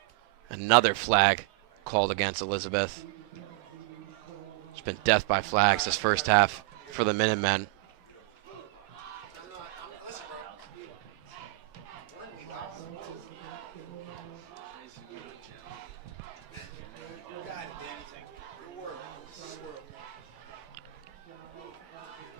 Another flag called against Elizabeth. It's been death by flags this first half for the Minutemen. Listen, bro.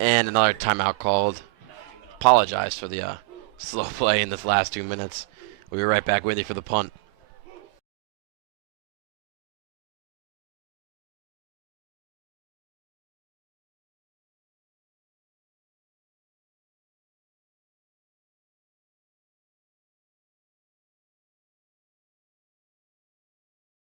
And another timeout called. Apologize for the slow play in this last 2 minutes. We'll be right back with you for the punt.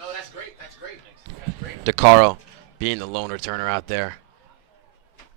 No, that's great. That's great. That's great. DeCaro being the lone returner out there.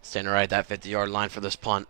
Standing right at that 50-yard line for this punt.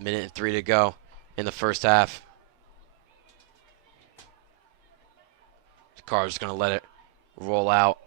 Minute and 3 to go in the first half. DeCaro's going to let it roll out,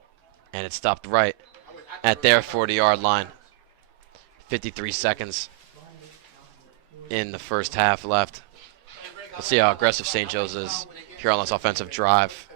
and it stopped right at their 40-yard line. 53 seconds in the first half left. Let's see how aggressive St. Joe's is here on this offensive drive.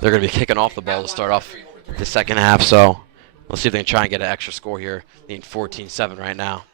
They're going to be kicking off the ball to start off the second half, so let's see if they can try and get an extra score here. Need 14-7 right now.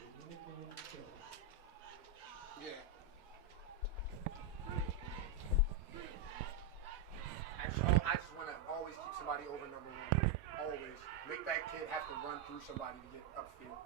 I just want to always keep somebody over number 1. Always. Make that kid have to run through somebody to get upfield.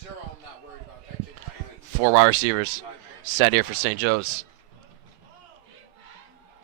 0, I'm not worried about. That kid. 4 wide receivers set here for St. Joe's.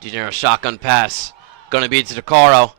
DeGenero shotgun pass. Going to be to DeCaro.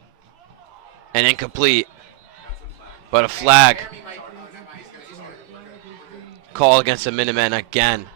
And incomplete. But a flag. Call against the Minutemen again.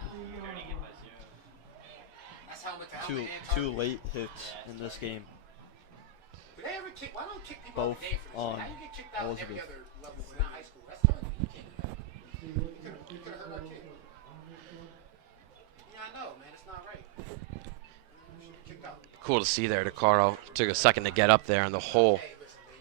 Two late hits in this game. Do they ever kick? Why don't kick people Both out the game for this? on How you get kicked out in every Elizabeth. other level but not high school? That's telling me you can't do that. You could have hurt our kid. Yeah, I know, man. It's not right. You should be kicked out. Cool to see there. DeCaro took a second to get up there, and the whole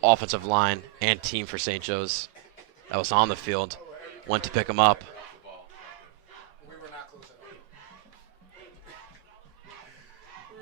offensive line and team for St. Joe's that was on the field went to pick him up. We were not close enough. We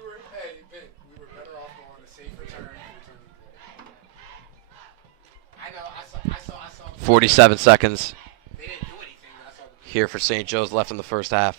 were better off going a safe return. I know. I saw. 47 seconds They didn't do anything, but I saw. here for St. Joe's left in the first half.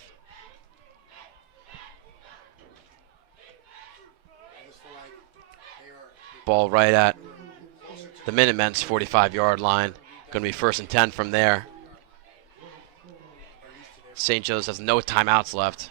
I just feel like they are. Ball right at the Minutemen's 45-yard line. Going to be 1st and 10 from there. St. Joe's has no timeouts left.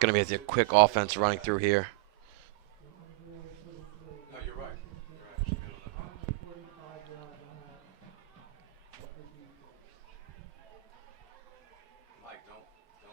Going to be a quick offense running through here. No, you're right. You're right. Mike, don't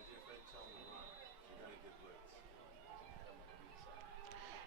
be afraid to tell him to run. You're gonna get blitzed.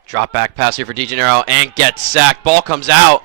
Drop back pass here for DeGenero and gets sacked. Ball comes out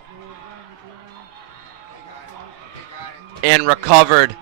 and recovered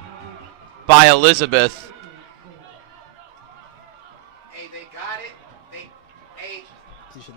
by Elizabeth. Hey, they got it. Hey.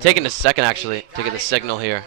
Taking a second, actually, They to get got the it signal here.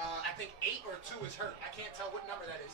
on, I think 8 or 2 is hurt. I can't tell what number that is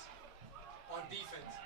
on defense.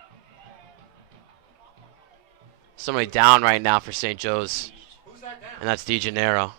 Somebody down right now for St. Joe's, Who's that down? and that's DeGenero.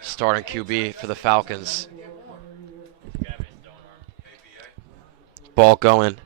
Starting QB for the Falcons. Ball going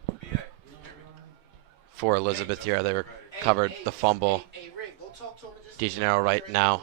for Elizabeth here. They recovered the fumble. Hey, Rick, go talk to him and just DeGenero right now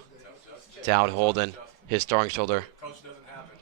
down holding his throwing shoulder.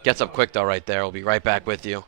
Gets up quick though right there. We'll be right back with you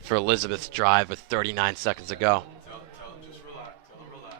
for Elizabeth's drive with 39 seconds to go. Tell him just relax. Tell him relax.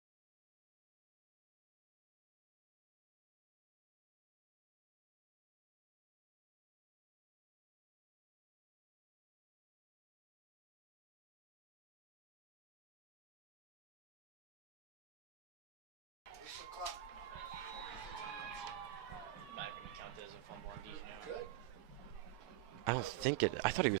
I don't think it. I thought he was.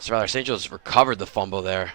So rather, St. Joe's recovered the fumble there.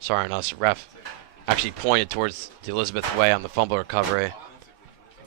Sorry on us. Ref actually pointed towards the Elizabeth way on the fumble recovery.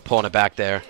Pulling it back there.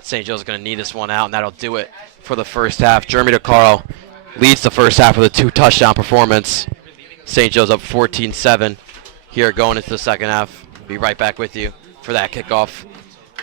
St. Joe's going to need this one out, and that'll do it for the first half. Jeremy DeCaro leads the first half with a 2-touchdown performance. St. Joe's up 14-7 here going into the second half. Be right back with you for that kickoff.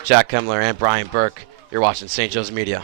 Jack Kemmler and Brian Burke. You're watching St. Joe's Media.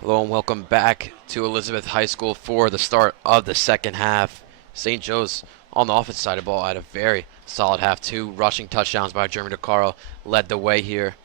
Hello and welcome back to Elizabeth High School for the start of the second half. St. Joe's on the offensive side of the ball had a very solid half. 2 rushing touchdowns by Jeremy DeCaro led the way here.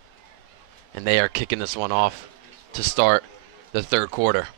And they are kicking this one off to start the third quarter.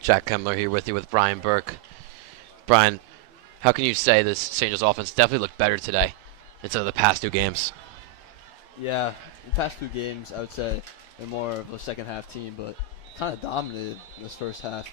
Jack Kemmler here with you with Brian Burke. Brian, how can you say this St. Joe's offense definitely looked better today instead of the past 2 games? Yeah, the past 2 games, I would say they're more of a second half team, but kind of dominated this first half.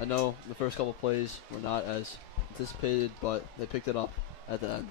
I know the first couple plays were not as anticipated, but they picked it up at the end.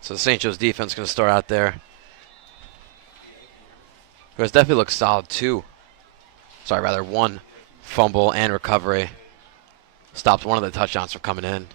So the St. Joe's defense going to start out there. It definitely looks solid too. Sorry, rather 1 fumble and recovery. Stopped one of the touchdowns from coming in.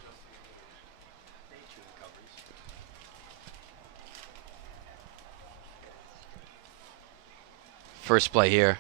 First play here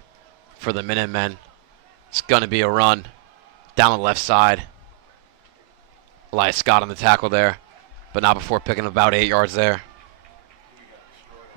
for the Minutemen. It's going to be a run down the left side. Elias Scott on the tackle there, but not before picking about 8 yards there.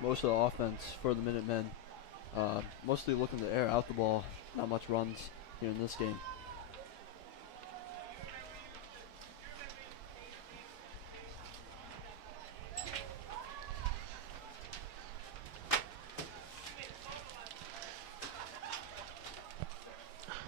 Most of the offense for the Minutemen, mostly looking to air out the ball, not much runs here in this game.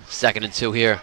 Second and 2 here.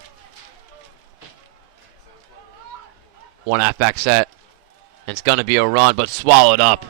1 halfback set. And it's going to be a run, but swallowed up.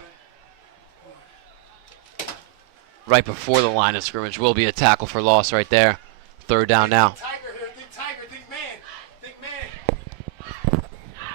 Right before the line of scrimmage will be a tackle for loss right there. Third down now. Tiger here. Think Tiger. Think man. Think man.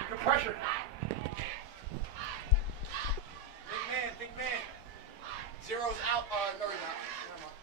Good pressure. Think man. Zero's out. No, he's not. Never mind.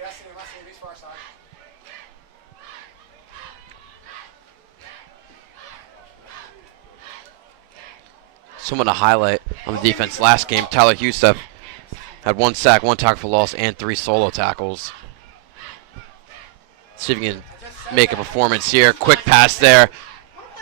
Yeah, I see him. He's far side. Someone to highlight on the defense last game, Tyler Youssef had 1 sack, 1 tackle for loss, and 3 solo tackles. See if he can make a performance here. Quick pass there.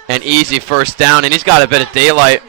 An easy first down, and he's got a bit of daylight.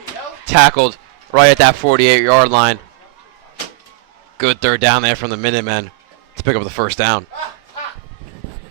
Tackled right at that 48-yard line. Good third down there from the Minutemen to pick up the first down.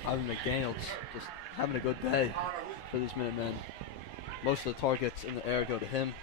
Ivan McDaniels just having a good day for these Minutemen. Most of the targets in the air go to him.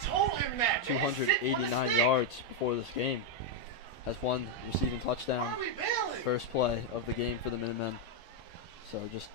Told him that. 289 yards before this game. Has 1 receiving touchdown. First play of the game for the Minutemen. So just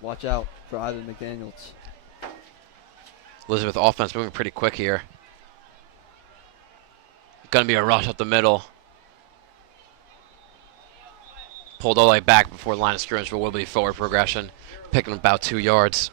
watch out for Ivan McDaniels. Elizabeth offense moving pretty quick here. Going to be a rush up the middle. Pulled all the way back before the line of scrimmage, but will be forward progression. Picking about 2 yards.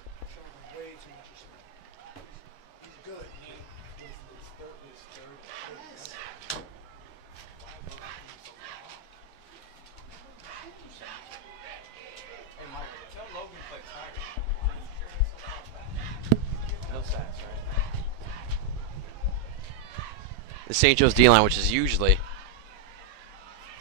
The St. Joe's D-line, which is usually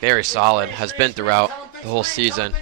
very solid, has been throughout the whole season,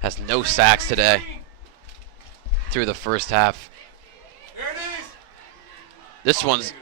has no sacks today through the first half. This one's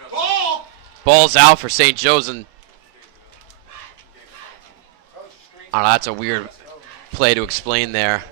ball's out for St. Joe's, and I don't know, that's a weird play to explain there.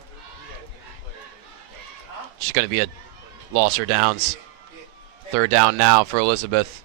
Just going to be a loss or downs. Third down now for Elizabeth.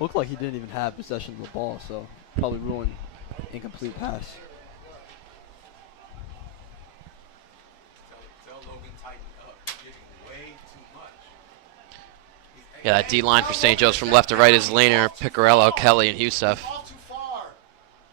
Looked like he didn't even have possession of the ball, so probably ruined incomplete pass. Tell Logan tighten up. Giving way too much. Yeah, that D-line for St. Joe's from left to right is Lehner, Picarello, Kelly, and Youssef.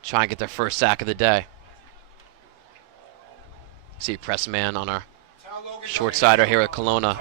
Try and get their first sack of the day. See press man on our short sider here at Kelowna.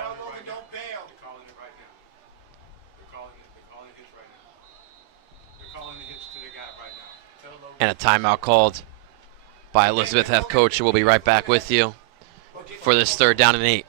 And a timeout called by Elizabeth head coach. We'll be right back with you for this 3rd down and 8.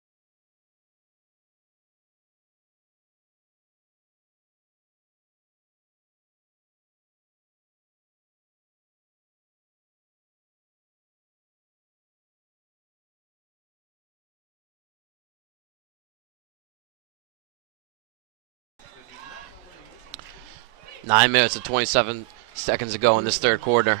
9 minutes and 27 seconds to go in this third quarter.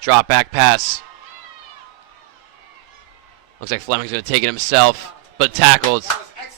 Drop back pass. Looks like Fleming's going to take it himself, but tackled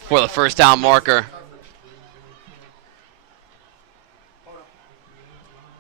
for the first down marker.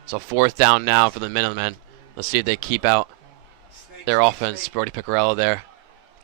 So 4th down now for the Minutemen. Let's see if they keep out their offense. Brody Picarello there.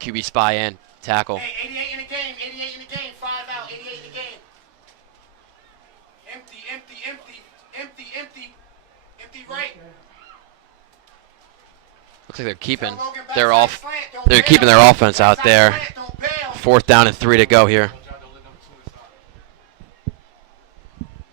QB spy in. Tackle. Hey, 88 in the game. 88 in the game. 5 out. 88 in the game. Empty, empty, empty, empty, empty, empty right. Looks like they're keeping their offense out there. 4th down and 3 to go here.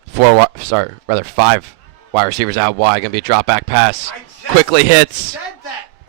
5 wide receivers out wide. Gonna be a drop back pass. Quickly hits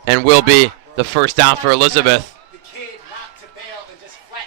and will be the first down for Elizabeth.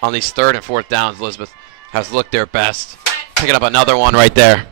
On these 3rd and 4th downs, Elizabeth has looked their best. Picking up another one right there.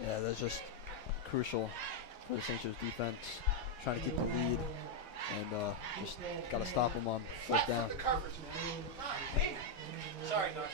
Yeah, that's just crucial for the St. Joe's defense. Trying to keep the lead and just got to stop them on 4th down. Sorry, Doc.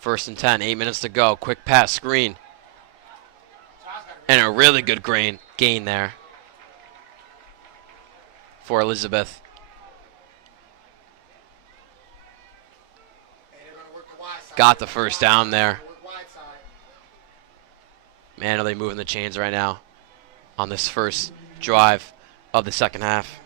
First and 10, 8 minutes to go. Quick pass screen. And a really good gain there for Elizabeth. Got the first down there. Man, are they moving the chains right now on this first drive of the second half.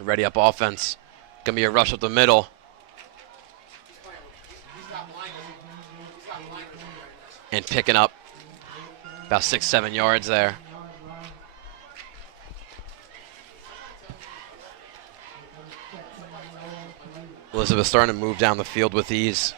Ready up offense. Gonna be a rush up the middle. And picking up about 6-7 yards there. Elizabeth starting to move down the field with ease.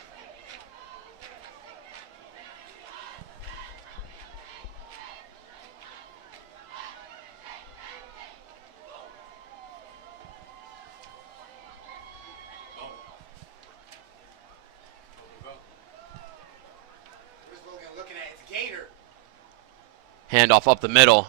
Handoff up the middle.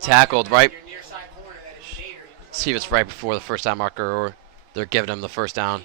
Tackled right. See if it's right before the first down marker or they're giving him the first down.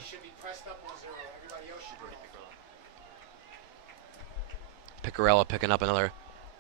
Picarella picking up another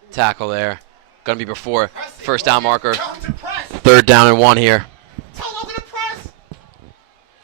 tackle there. Gonna be before first down marker. 3rd down and 1 here.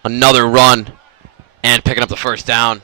Another run and picking up the first down.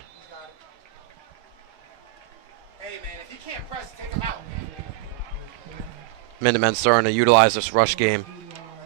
Minutemen starting to utilize this rush game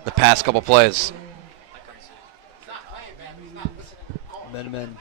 the past couple plays. Minutemen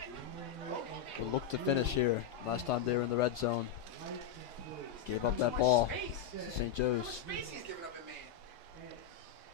will look to finish here. Last time they were in the red zone. Gave up that ball to St. Joe's.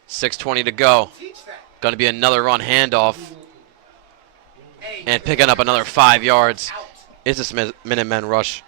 6:20 to go. Going to be another run handoff. And picking up another 5 yards. Is this Minutemen rush?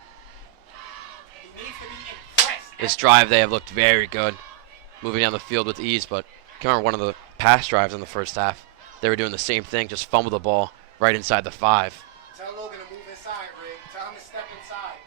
This drive, they have looked very good. Moving down the field with ease, but I remember one of the pass drives in the first half. They were doing the same thing, just fumble the ball right inside the 5. Tell Logan to move inside, Rick. Tell him to step inside.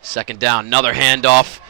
Second down, another handoff.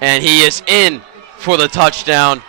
And he is in for the touchdown.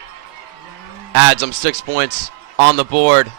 Adds him 6 points on the board.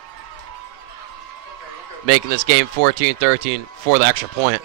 Making this game 14-13 for the extra point.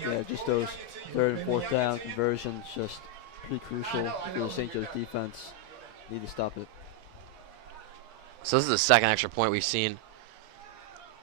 Yeah, just those 3rd and 4th down conversions, just pretty crucial for the St. Joe's defense. Need to stop it. So this is the second extra point we've seen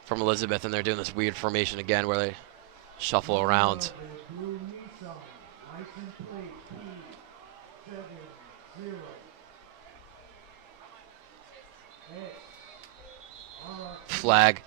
from Elizabeth, and they're doing this weird formation again where they shuffle around. Flag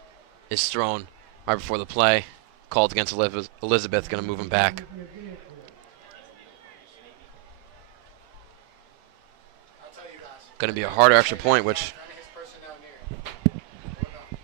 is thrown right before the play. Called against Elizabeth, going to move him back. Going to be a harder extra point, which Trying to his personnel near. Hold on.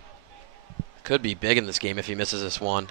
could be big in this game if he misses this one.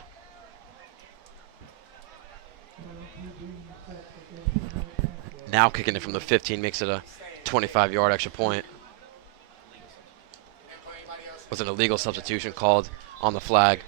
Now kicking it from the 15 makes it a 25-yard extra point. Was an illegal substitution called on the flag.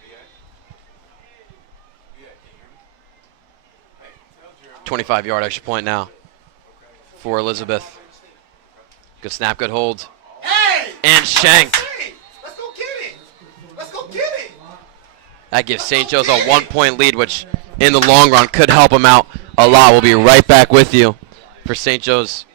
25-yard extra point now for Elizabeth. Good snap, good hold. Hey! And shanked. Hey! Let's go get it! Let's go get it! That gives St. Joe's a 1-point lead, which in the long run could help them out a lot. We'll be right back with you for St. Joe's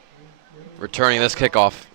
returning this kickoff.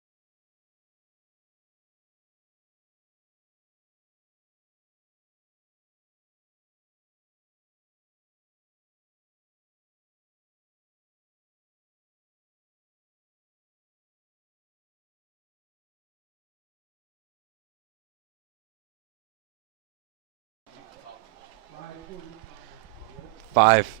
Five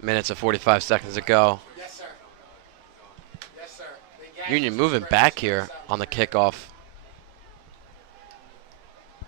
minutes and 45 seconds to go. Yes, sir. Yes, sir. Big Union action. moving back here on the kickoff.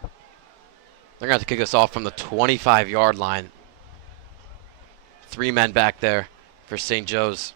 They're going to have to kick us off from the 25-yard line. 3 men back there for St. Joe's.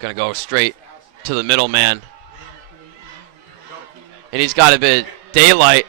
Going to go straight to the middle man. And he's got a bit of daylight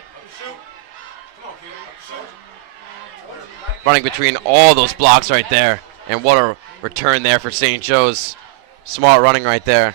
running between all those blocks right there. And what a return there for St. Joe's. Smart running right there.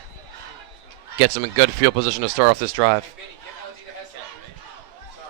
Gets them in good field position to start off this drive.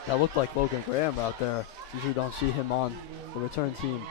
That looked like Logan Graham out there. Usually don't see him on the return team.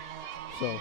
So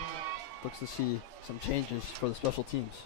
looks to see some changes for the special teams.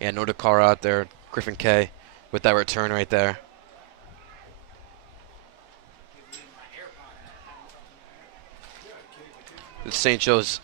Yeah, no Dakar out there. Griffin K with that return right there. The St. Joe's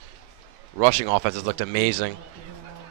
rushing offenses looked amazing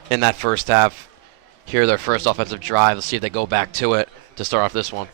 in that first half. Here, their first offensive drive. Let's see if they go back to it to start off this one.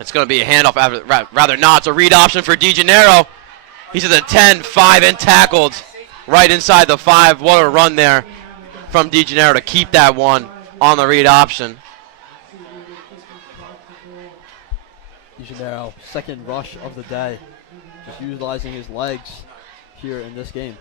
It's going to be a handoff, rather not. It's a read option for DeGennaro. He's at the 10, 5, and tackled right inside the 5. What a run there from DeGennaro to keep that one on the read option. DeGennaro, second rush of the day. Just utilizing his legs here in this game.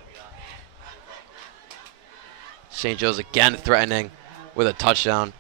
St. Joe's again threatening with a touchdown.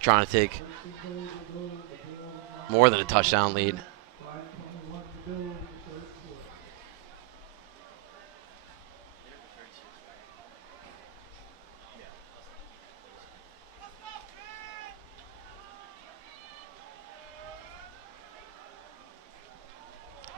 Trying to take more than a touchdown lead.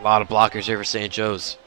A lot of blockers here for St. Joe's.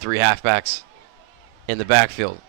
3 halfbacks in the backfield.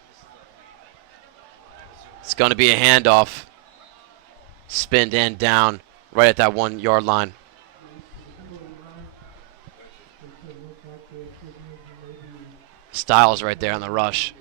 It's going to be a handoff. Spinned in down right at that 1 yard line. Styles right there on the rush.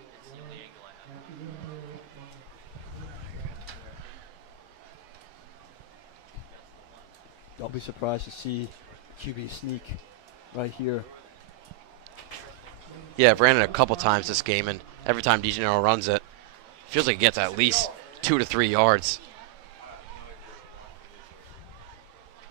Don't be surprised to see QB sneak right here. Yeah, I've ran it a couple times this game, and every time DeGennaro runs it, feels like it gets at least 2 to 3 yards.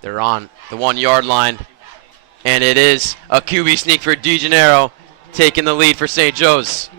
They're on the 1 yard line, and it is a QB sneak for DeGennaro, taking the lead for St. Joe's.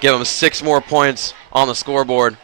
Give them 6 more points on the scoreboard.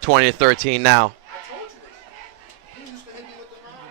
20-13 now. I told you this. You used to hit me with the round.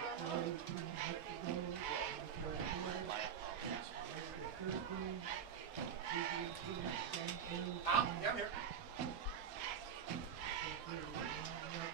Yeah, I'm here.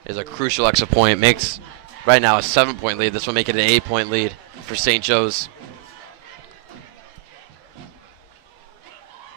Is a crucial extra point. Makes right now a 7-point lead. This will make it an 8-point lead for St. Joe's.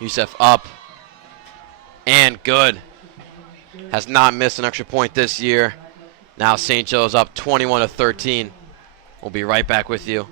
Youssef up and good. Has not missed an extra point this year. Now St. Joe's up 21-13. We'll be right back with you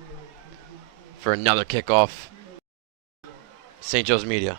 for another kickoff. St. Joe's Media.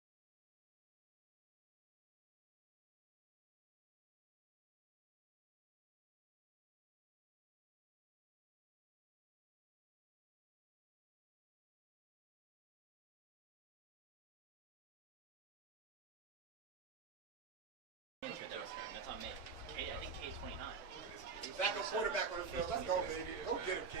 Backup quarterback on the field. Let's go, baby. Go get him, kid.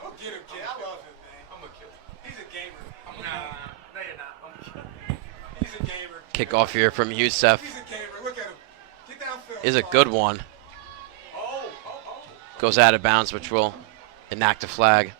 Go get him, kid. I love him, man. I'm a killer. He's a gamer. No, you're not. I'm a killer. He's a gamer. Kickoff here from Youssef He's a gamer. Look at him. Get downfield. is a good one. Goes out of bounds, which will enact a flag.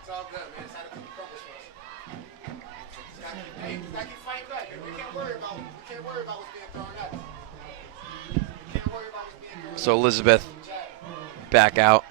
It's all good, man. It's how the cookie crumbles for us. Hey, just gotta keep fighting back. We can't worry about what's being thrown at us. We can't worry about what's being thrown at us. So Elizabeth Jab. back out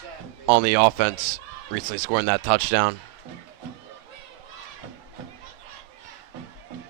Keep jabbing. on the offense, recently scoring that touchdown,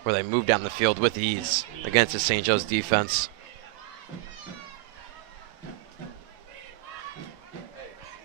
where they move down the field with ease against the St. Joe's defense.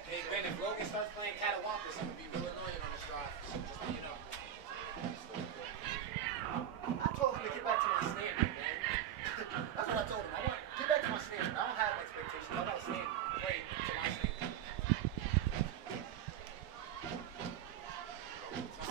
Hey, Ben, if Logan starts playing Catawampus, I'm gonna be real annoying on this drive. Just so you know. I told him to get back to my standard, man. That's what I told him. I want get back to my standard. I don't have expectations. I gotta stand play to my standard.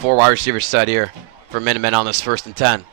4 wide receivers set here for Minutemen on this 1st and 10.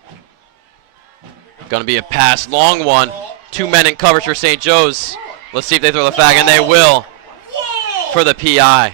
Gonna be a pass, long one. 2 men in coverage for St. Joe's. Let's see if they throw the flag, and they will Whoa! for the PI.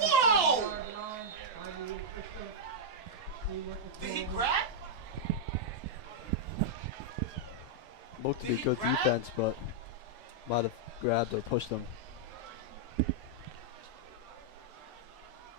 Whoa! Did he grab? Looked to be good defense, but might have grabbed or pushed them.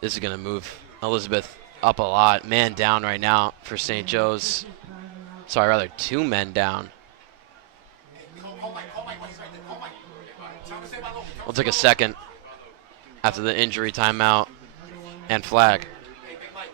This is gonna move Elizabeth up a lot. Man down right now for St. Joe's. Sorry, rather 2 men down. Call Mike. He's right there. Call Mike. Tell him to say my Logan. We'll take a second after the injury timeout and flag. Hey, Big Mike.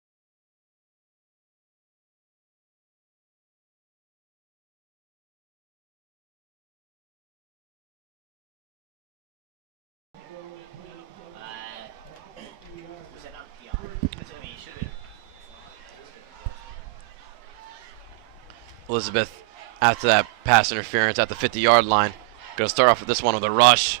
Elizabeth, after that pass interference at the 50-yard line, going to start off with this one with a rush.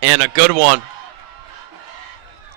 And a good one.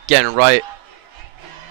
Getting right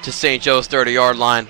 to St. Joe's 30-yard line.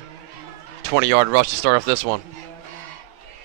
20-yard rush to start off this one.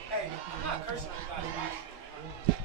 Hey, I'm not cursing on you guys.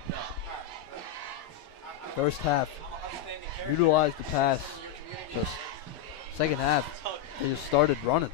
First half. I'm an upstanding utilized the pass. Just second half, they just started running.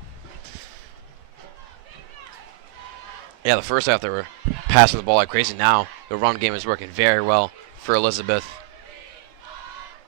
Yeah, the first half they were passing the ball like crazy. Now the run game is working very well for Elizabeth.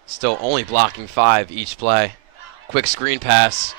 Still only blocking 5 each play. Quick screen pass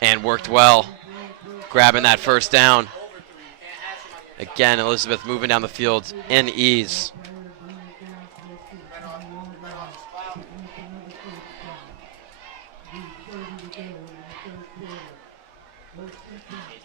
and worked well. Grabbing that first down. Again, Elizabeth moving down the field in ease.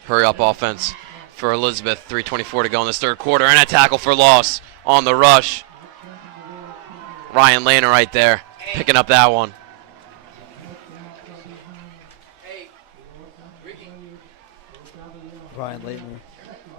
Hurry up offense for Elizabeth. 3:24 to go in this third quarter, and a tackle for loss on the rush. Ryan Lehner right there, picking up that one. Ryan Leitner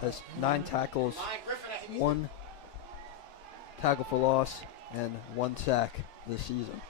has 9 tackles, 1 tackle for loss, and 1 sack this season.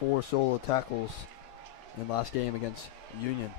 4 solo tackles in last game against Union.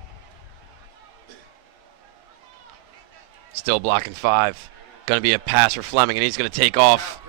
Still blocking 5. Going to be a pass for Fleming, and he's going to take off.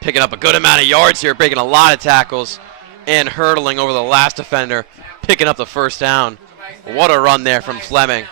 Picking up a good amount of yards here, breaking a lot of tackles, and hurdling over the last defender, picking up the first down. What a run there from Fleming.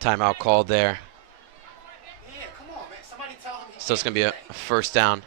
Timeout called there. So it's going to be a first down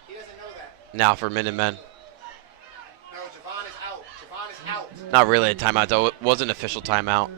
now for Minutemen. Not really a timeout, though. It was an official timeout.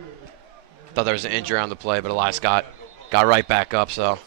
Thought there was an injury on the play, but Elias got right back up, so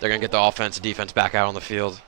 they're going to get the offense and defense back out on the field.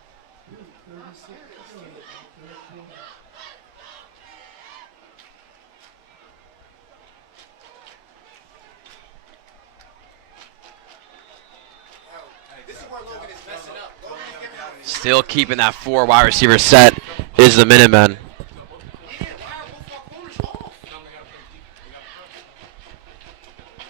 Still keeping that 4 wide receiver set is the Minutemen.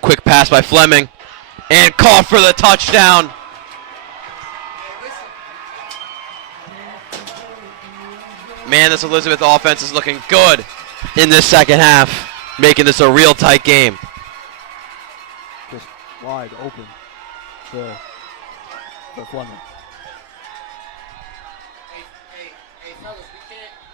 Quick pass by Fleming, and caught for the touchdown. Man, this Elizabeth offense is looking good in this second half, making this a real tight game. Just wide open for Fleming. Hey, fellas, we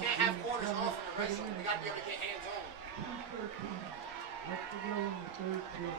can't have corners off in the red zone. We gotta be able to get hands on. We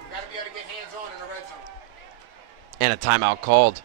gotta be able to get hands on in the red zone. And a timeout called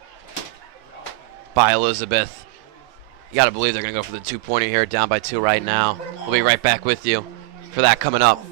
by Elizabeth. You got to believe they're going to go for the 2-pointer here, down by 2 right now. We'll be right back with you for that coming up.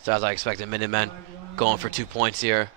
So as I expected, Minutemen going for 2 points here.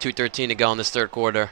2:13 to go in this third quarter.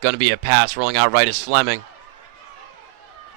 Going to be a pass rolling out right is Fleming.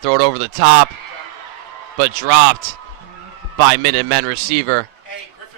Throw it over the top, but dropped by Minutemen receiver.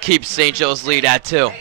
Keeps St. Joe's lead at 2.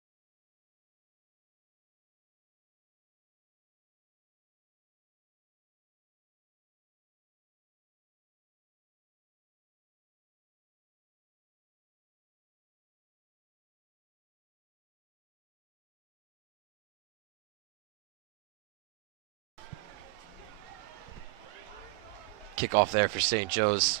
Kickoff there for St. Joe's.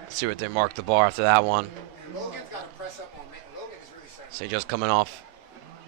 Let's see what they mark the bar after that one. And Logan's got to press up on man. Logan is really saying. St. Joe's coming off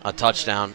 a touchdown.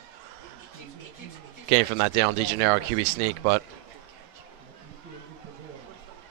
Came from that down DeGennaro QB sneak, but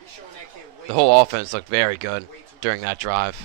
He's showing that kid way the whole offense looked very good during that drive.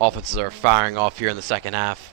Offenses are firing off here in the second half.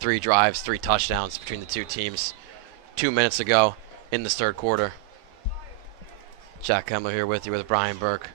3 drives, 3 touchdowns between the two teams. 2 minutes ago in this third quarter. Jack Kemmler here with you with Brian Burke.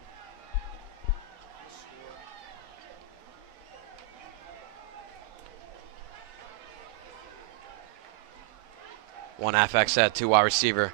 One halfback set, 2 wide receiver.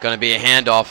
Going to be a handoff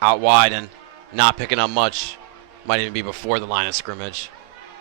out wide and not picking up much. Might even be before the line of scrimmage.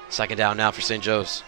Second down now for St. Joe's.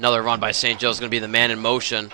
Another run by St. Joe's going to be the man in motion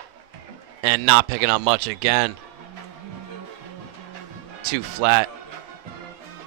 and not picking up much again. 2 flat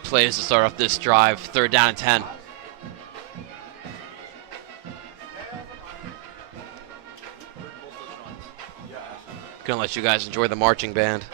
plays to start off this drive. 3rd down and 10. Gonna let you guys enjoy the marching band.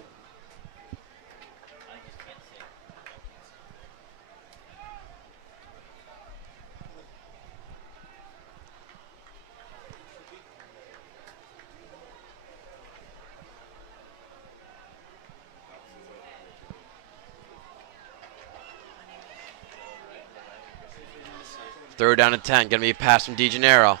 Third down and 10. Gonna be a pass from DeGennaro.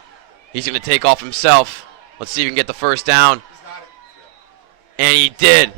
He's gonna take off himself. Let's see if he can get the first down. And he did.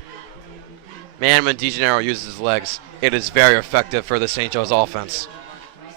Man, when DeGennaro uses his legs, it is very effective for the St. Joe's offense. One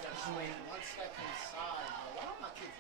step inside. Why don't my kids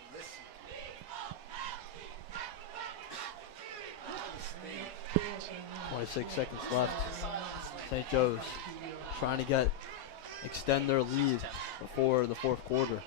listen? 26 seconds left. St. Joe's trying to extend their lead before the fourth quarter.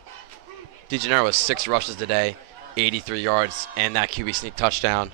DeGennaro has 6 rushes today, 83 yards, and that QB sneak touchdown.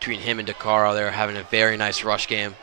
Between him and DeCaro, they're having a very nice rush game.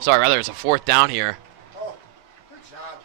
Sorry, rather it's a 4th down here. Oh, good job.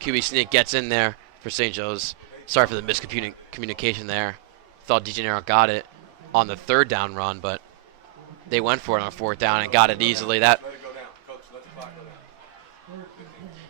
QB sneak gets in there for St. Joe's. Sorry for the miscommunication there. Thought DeGennaro got it on the 3rd down run, but they went for it on 4th down and got it easily. That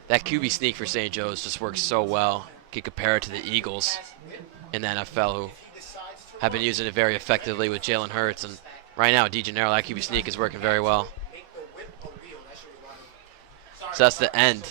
QB sneak for St. Joe's just works so well. You can compare it to the Eagles in the NFL, who have been using it very effectively with Jalen Hurts. And right now, DeGennaro, that QB sneak is working very well. So that's the end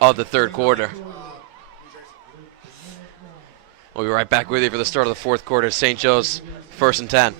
of the third quarter. We'll be right back with you for the start of the fourth quarter. St. Joe's 1st and 10.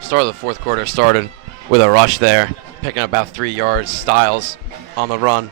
Start of the fourth quarter started with a rush there, picking up about 3 yards. Styles on the run.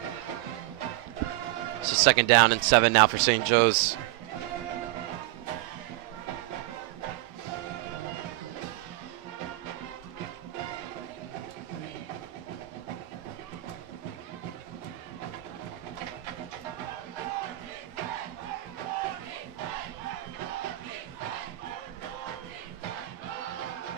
So 2nd down and 7 now for St. Joe's.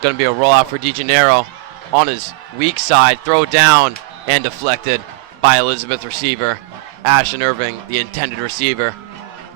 Going to be a rollout for DeGennaro on his weak side. Throw down and deflected by Elizabeth receiver. Ashton Irving, the intended receiver.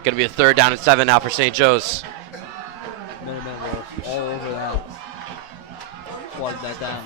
Going to be a 3rd down and 7 now for St. Joe's. Minutemen were all over that. Flooded that down.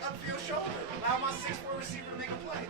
Upfield shoulder. Allow my 6'4" receiver to make a play.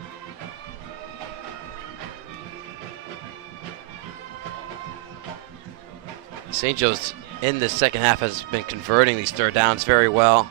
St. Joe's in the second half has been converting these 3rd downs very well.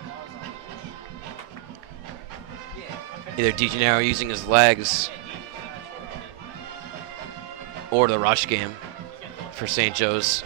Either DeGennaro using his legs or the rush game for St. Joe's.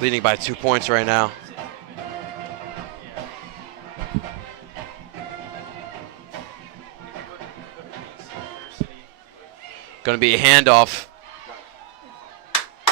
Leading by 2 points right now. Going to be a handoff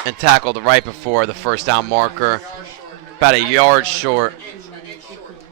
and tackled right before the 1st down marker. About a yard short.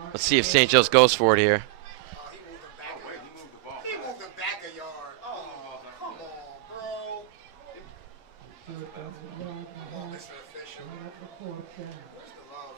Let's see if St. Joe's goes for it here. He moved him back a yard. Oh, come on, bro. Come on, Mr. Official. Where's the love?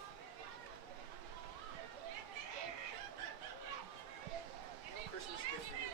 Christmas gift for you.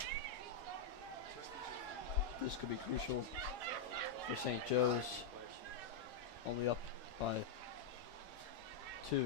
This could be crucial for St. Joe's. Only up by 2.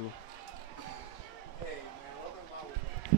Hey, man, welcome my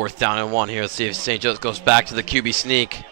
way. 4th down and 1 here. Let's see if St. Joe's goes back to the QB sneak.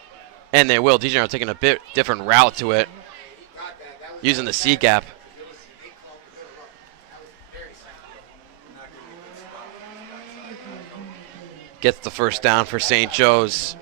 And they will. DeGennaro taking a bit different route to it, using the C gap. Gets the 1st down for St. Joe's.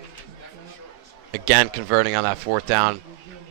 Again, converting on that 4th down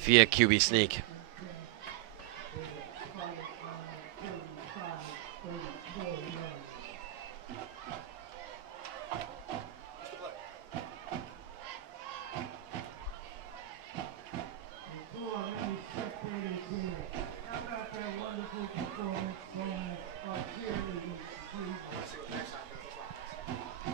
via QB sneak.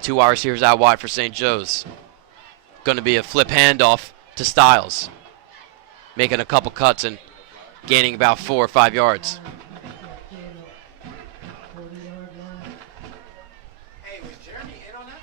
Two wide receivers out wide for St. Joe's. Going to be a flip handoff to Styles. Making a couple cuts and gaining about 4 or 5 yards. Hey, was Jeremy in on that?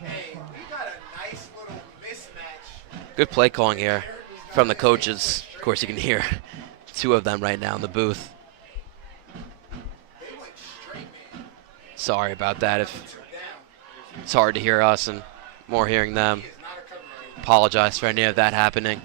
Hey, we got a nice little mismatch. Good play calling here from the coaches. Of course, you can hear 2 of them right now in the booth. They went straight, man. Sorry about that if Took down. it's hard to hear us and more hearing them. He is not a cover. Apologize for any of that happening.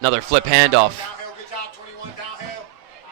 Another flip handoff. Downhill, good job, 21 downhill.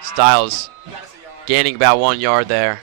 Styles You got us a yard. gaining about 1 yard there.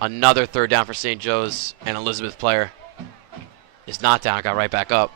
Another 3rd down for St. Joe's, and Elizabeth player is not down, got right back up.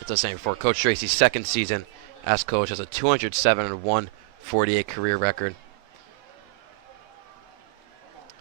It's the same for Coach Tracy's 2nd season as coach, has a 207 and 148 career record.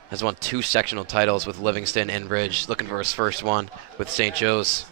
Has won 2 sectional titles with Livingston and Ridge, looking for his first one with St. Joe's.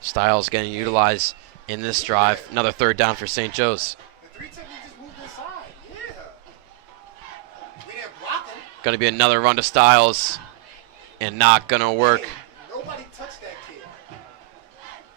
Styles getting utilized in this drive. Another 3rd down for St. Joe's. The 3 technique just moved inside. Yeah. We didn't block him. Going to be another run to Styles, and not going to work. Nobody touched that kid.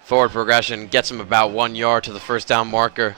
Forward progression gets him about 1 yard to the 1st down marker.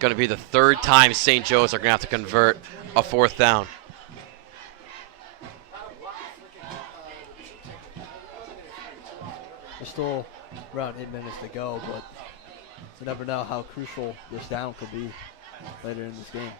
Going to be the 3rd time St. Joe's are going to have to convert a 4th down. There's still around 8 minutes to go, but You never know how crucial this down could be later in this game.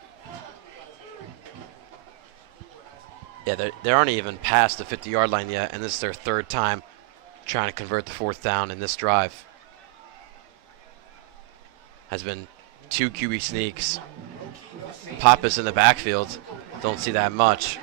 Yeah, they aren't even past the 50-yard line yet, and this is their third time trying to convert the fourth down in this drive. Has been 2 QB sneaks. Pappas in the backfield. Don't see that much.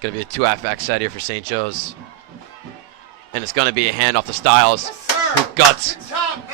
Going to be a 2-halfback set here for St. Joe's. And it's going to be a handoff to Styles, who guts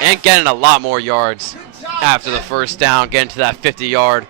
and getting a lot more yards after the first down, getting to that 50-yard.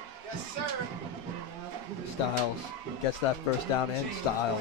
Styles gets that first down in style.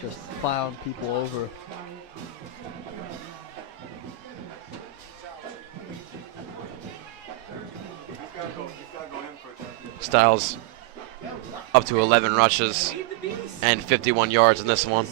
Just plowing people over. Styles up to 11 rushes and 51 yards in this one.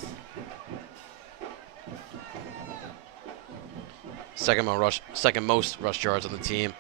Second most rush yards on the team.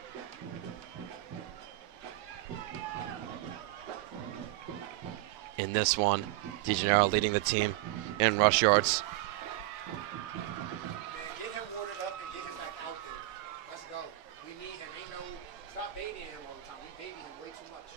In this one, DeGennaro leading the team in rush yards. Get him watered up and get him back out there. Let's go. We need him. Ain't no, stop babying him all the time. We baby him way too much.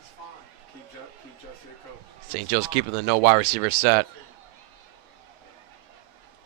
He's fine. Keep just here, coach. St. Joe's keeping the no wide receiver set. The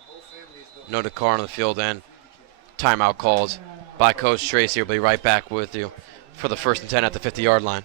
whole family is built. No Dakar on the field and timeout called by Coach Tracy. We'll be right back with you for the 1st and 10 at the 50-yard line.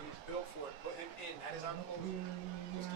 He's built for it. Put him in. That is our goal. Just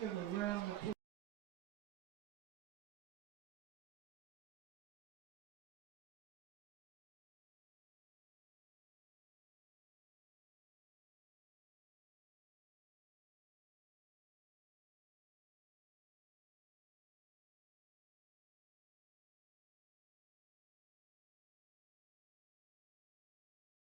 keep him going.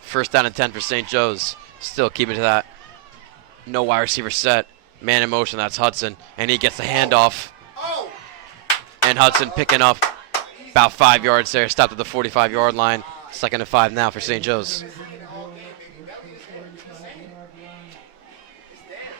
First down and 10 for St. Joe's. Still keeping to that no wide receiver set. Man in motion, that's Hudson. And he gets the handoff. Oh! And Hudson picking up about 5 yards there. Stopped at the 45-yard line. 2nd and 5 now for St. Joe's. All game, baby. Belly is there. You can see it. It's there.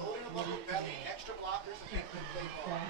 Hold him up with belly. Extra blockers and make them play ball.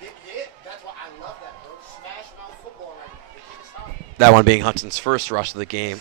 Hit. That's why I love that, bro. Smash mouth football right now. They can't stop it. That one being Hudson's first rush of the game.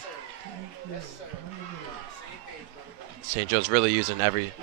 Yes, sir. Same page, brother. St. Joe's really using every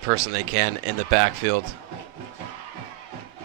person they can in the backfield.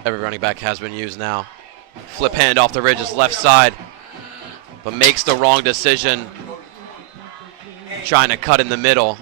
Every running back has been used now. Flip hand off the ridges left side, but makes the wrong decision. Trying to cut in the middle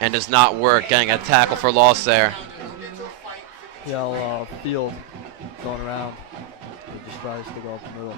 and does not work. Getting a tackle for loss there. Yell field going around. He just tries to go up the middle.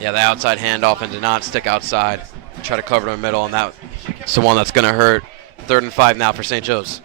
Yeah, the outside handoff and did not stick outside. Try to cover in the middle, and that's the one that's going to hurt. 3rd and 5 now for St. Joe's.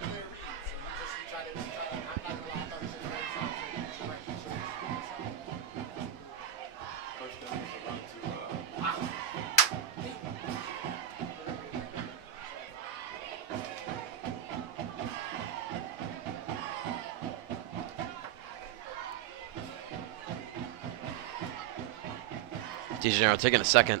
DeGennaro taking a second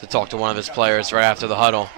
to talk to one of his players right after the huddle.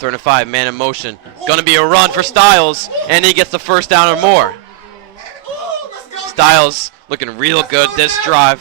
3rd and 5, man in motion. Going to be a run for Styles, and he gets the first down or more. Styles looking real good this drive.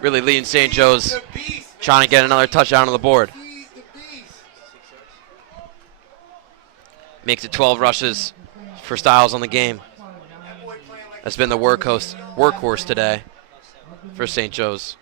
Really leading St. Joe's, trying to get another touchdown on the board. Makes it 12 rushes for Styles on the game. That's been the workhorse today for St. Joe's.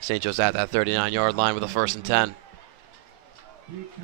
St. Joe's at that 39-yard line with a 1st and 10.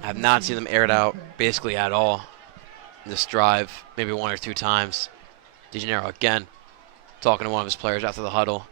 I have not seen them aired out basically at all in this drive, maybe one or two times. DeGennaro again talking to one of his players after the huddle.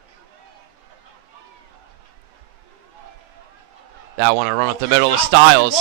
That one, a run up the middle of Styles.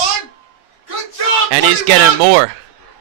Good job, And he's 21. getting more.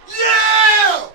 Yeah!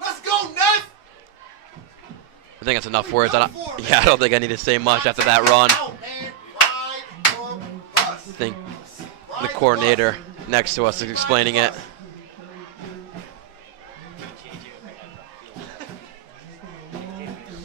Let's go, Neff! I think that's enough words. I don't think I need to say much after that run. I think the coordinator next to us is explaining it.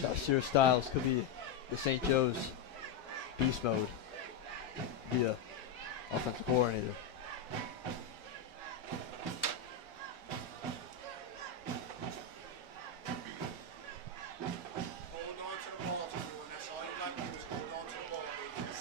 Josh Styles could be the St. Joe's beast mode via offensive coordinator.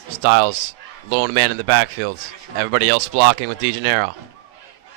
Styles, lone man in the backfield. Everybody else blocking with DeGennaro.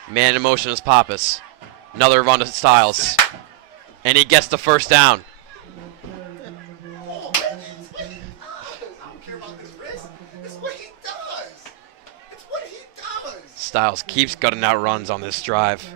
Man in motion is Pappas. Another run to Styles. And he gets the first down. Styles keeps gutting out runs on this drive.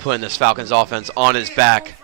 Putting this Falcons offense on his back.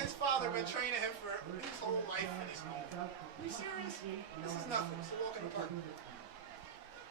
His father been training him for his whole life in this moment. Are you serious? This is nothing. It's a walk in the park.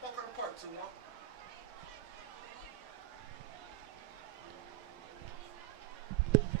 Walk in the park, so walk.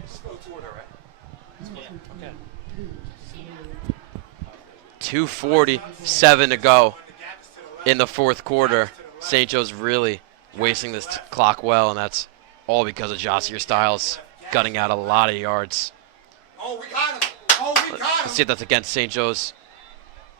Just go toward her, right? Okay. 2:47 to go in the fourth quarter. St. Joe's really wasting this clock well, and that's all because of Jossier Styles gutting out a lot of yards. Oh, we got him. Oh, we got him. Let's see if that's against St. Joe's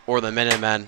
or the Minutemen.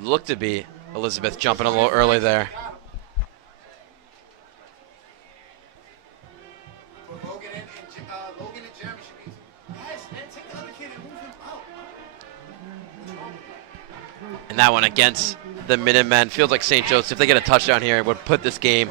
Looked to be Elizabeth jumping a little early there. Logan and Jeremy should be. Yes, man, take the other kid and move him out. And that one against the Minutemen. Feels like St. Joe's, if they get a touchdown here, would put this game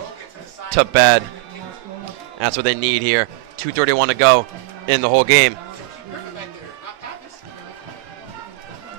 to bed. And that's what they need here. 2:31 to go in the whole game.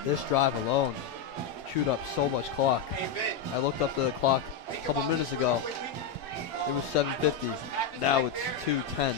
This drive alone chewed up so much clock. I looked up the clock a couple minutes ago. It was 7:50. Now it's 2:10.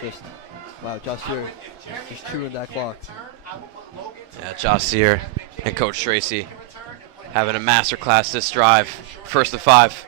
Just wow, Jossier just chewing that clock. Yeah, Jossier and Coach Tracy having a master class this drive. First and 5.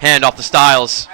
Hand off the Styles.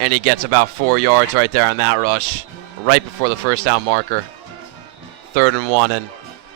And he gets about 4 yards right there on that rush, right before the first down marker. 3rd and 1, and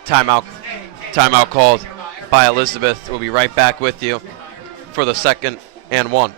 timeout called by Elizabeth. We'll be right back with you for the 2nd and 1.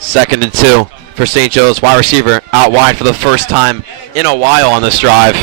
Second and 2 for St. Joe's. Wide receiver out wide for the first time in a while on this drive.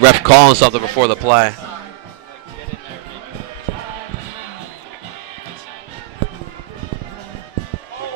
Ref calling something before the play. Oh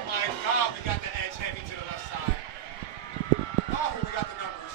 my God, we got the edge heavy to the left side. Oh, we got the numbers.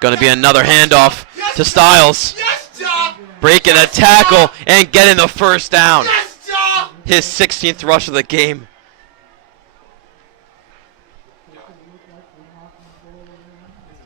Going to be another handoff to Styles. Yes, Job. Breaking a tackle and getting the first down. Yes, Job. His 16th rush of the game.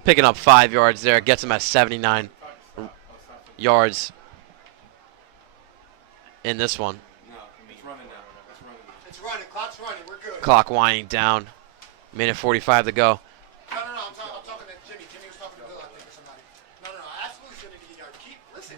Picking up 5 yards there. Gets him at 79 yards in this one. No, it's running now. It's running. It's running. Clock's running. We're good. Clock winding down. Minute 45 to go. No. I'm talking to to Jimmy. Jimmy was talking to Bill, I think, or somebody. No. Absolutely shouldn't get yards. Listen.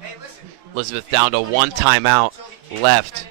Hey, listen. Elizabeth down to one timeout left.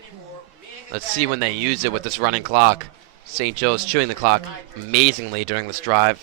Let's see when they use it with this running clock. St. Joe's chewing the clock amazingly during this drive.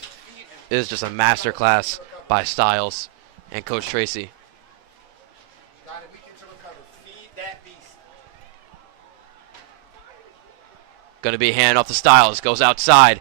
It is just a masterclass by Styles and Coach Tracy. Got a weekend to recover. Feed that beast. Going to be a hand off to Styles. Goes outside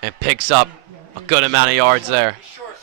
and picks up a good amount of yards there. Short.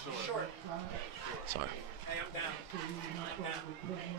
Sorry. Hey, I'm down.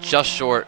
Just short.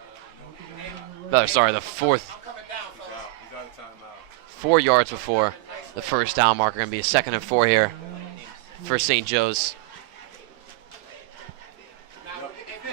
Sorry, the fourth. I'm coming down, fellas. He's out of timeout. 4 yards before the first down marker. Going to be a 2nd and 4 here for St. Joe's.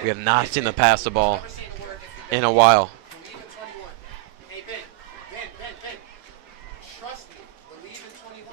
We have not seen them pass the ball in a while. Believe in 21. Hey, Ben. Trust me. Believe in 21.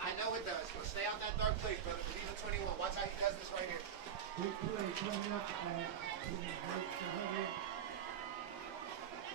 I know it does, but stay out that dark place, brother. Believe in 21. Watch how he does this right here.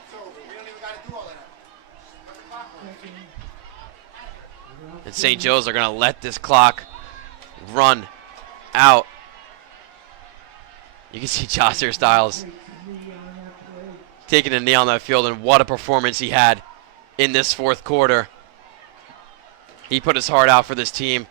So, we don't even got to do all of that. Let the clock run. And St. Joe's are going to let this clock run out. You can see Josser Styles taking a knee on that field, and what a performance he had in this 4th quarter. He put his heart out for this team,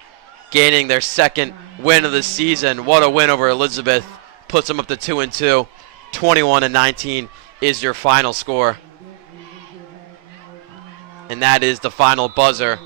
gaining their 2nd win of the season. What a win over Elizabeth. Puts them up to 2-2. 21-19 is your final score. And that is the final buzzer.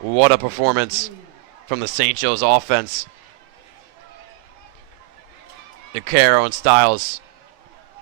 What a performance from the St. Joe's offense. DeCaro and Styles,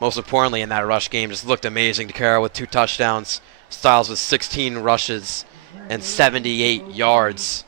most importantly in that rush game, just looked amazing. DeCaro with 2 touchdowns. Styles with 16 rushes and 78 yards.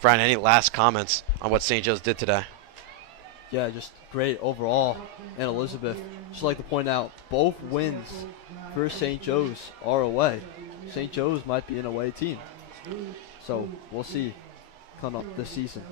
Brian, any last comments on what St. Joe's did today? Yeah, just great overall. And Elizabeth, just like to point out, both wins for St. Joe's are away. St. Joe's might be an away team. So we'll see coming up this season.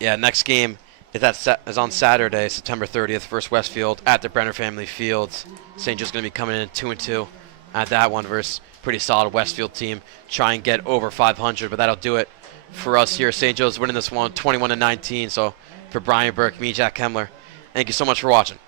Yeah, next game is on Saturday, September 30th, versus Westfield at the Brenner Family Field. St. Joe's going to be coming in 2-2 at that one versus pretty solid Westfield team. Try and get over 500, but that'll do it for us here. St. Joe's winning this one 21-19. So for Brian Burke, me, Jack Kemmler, thank you so much for watching.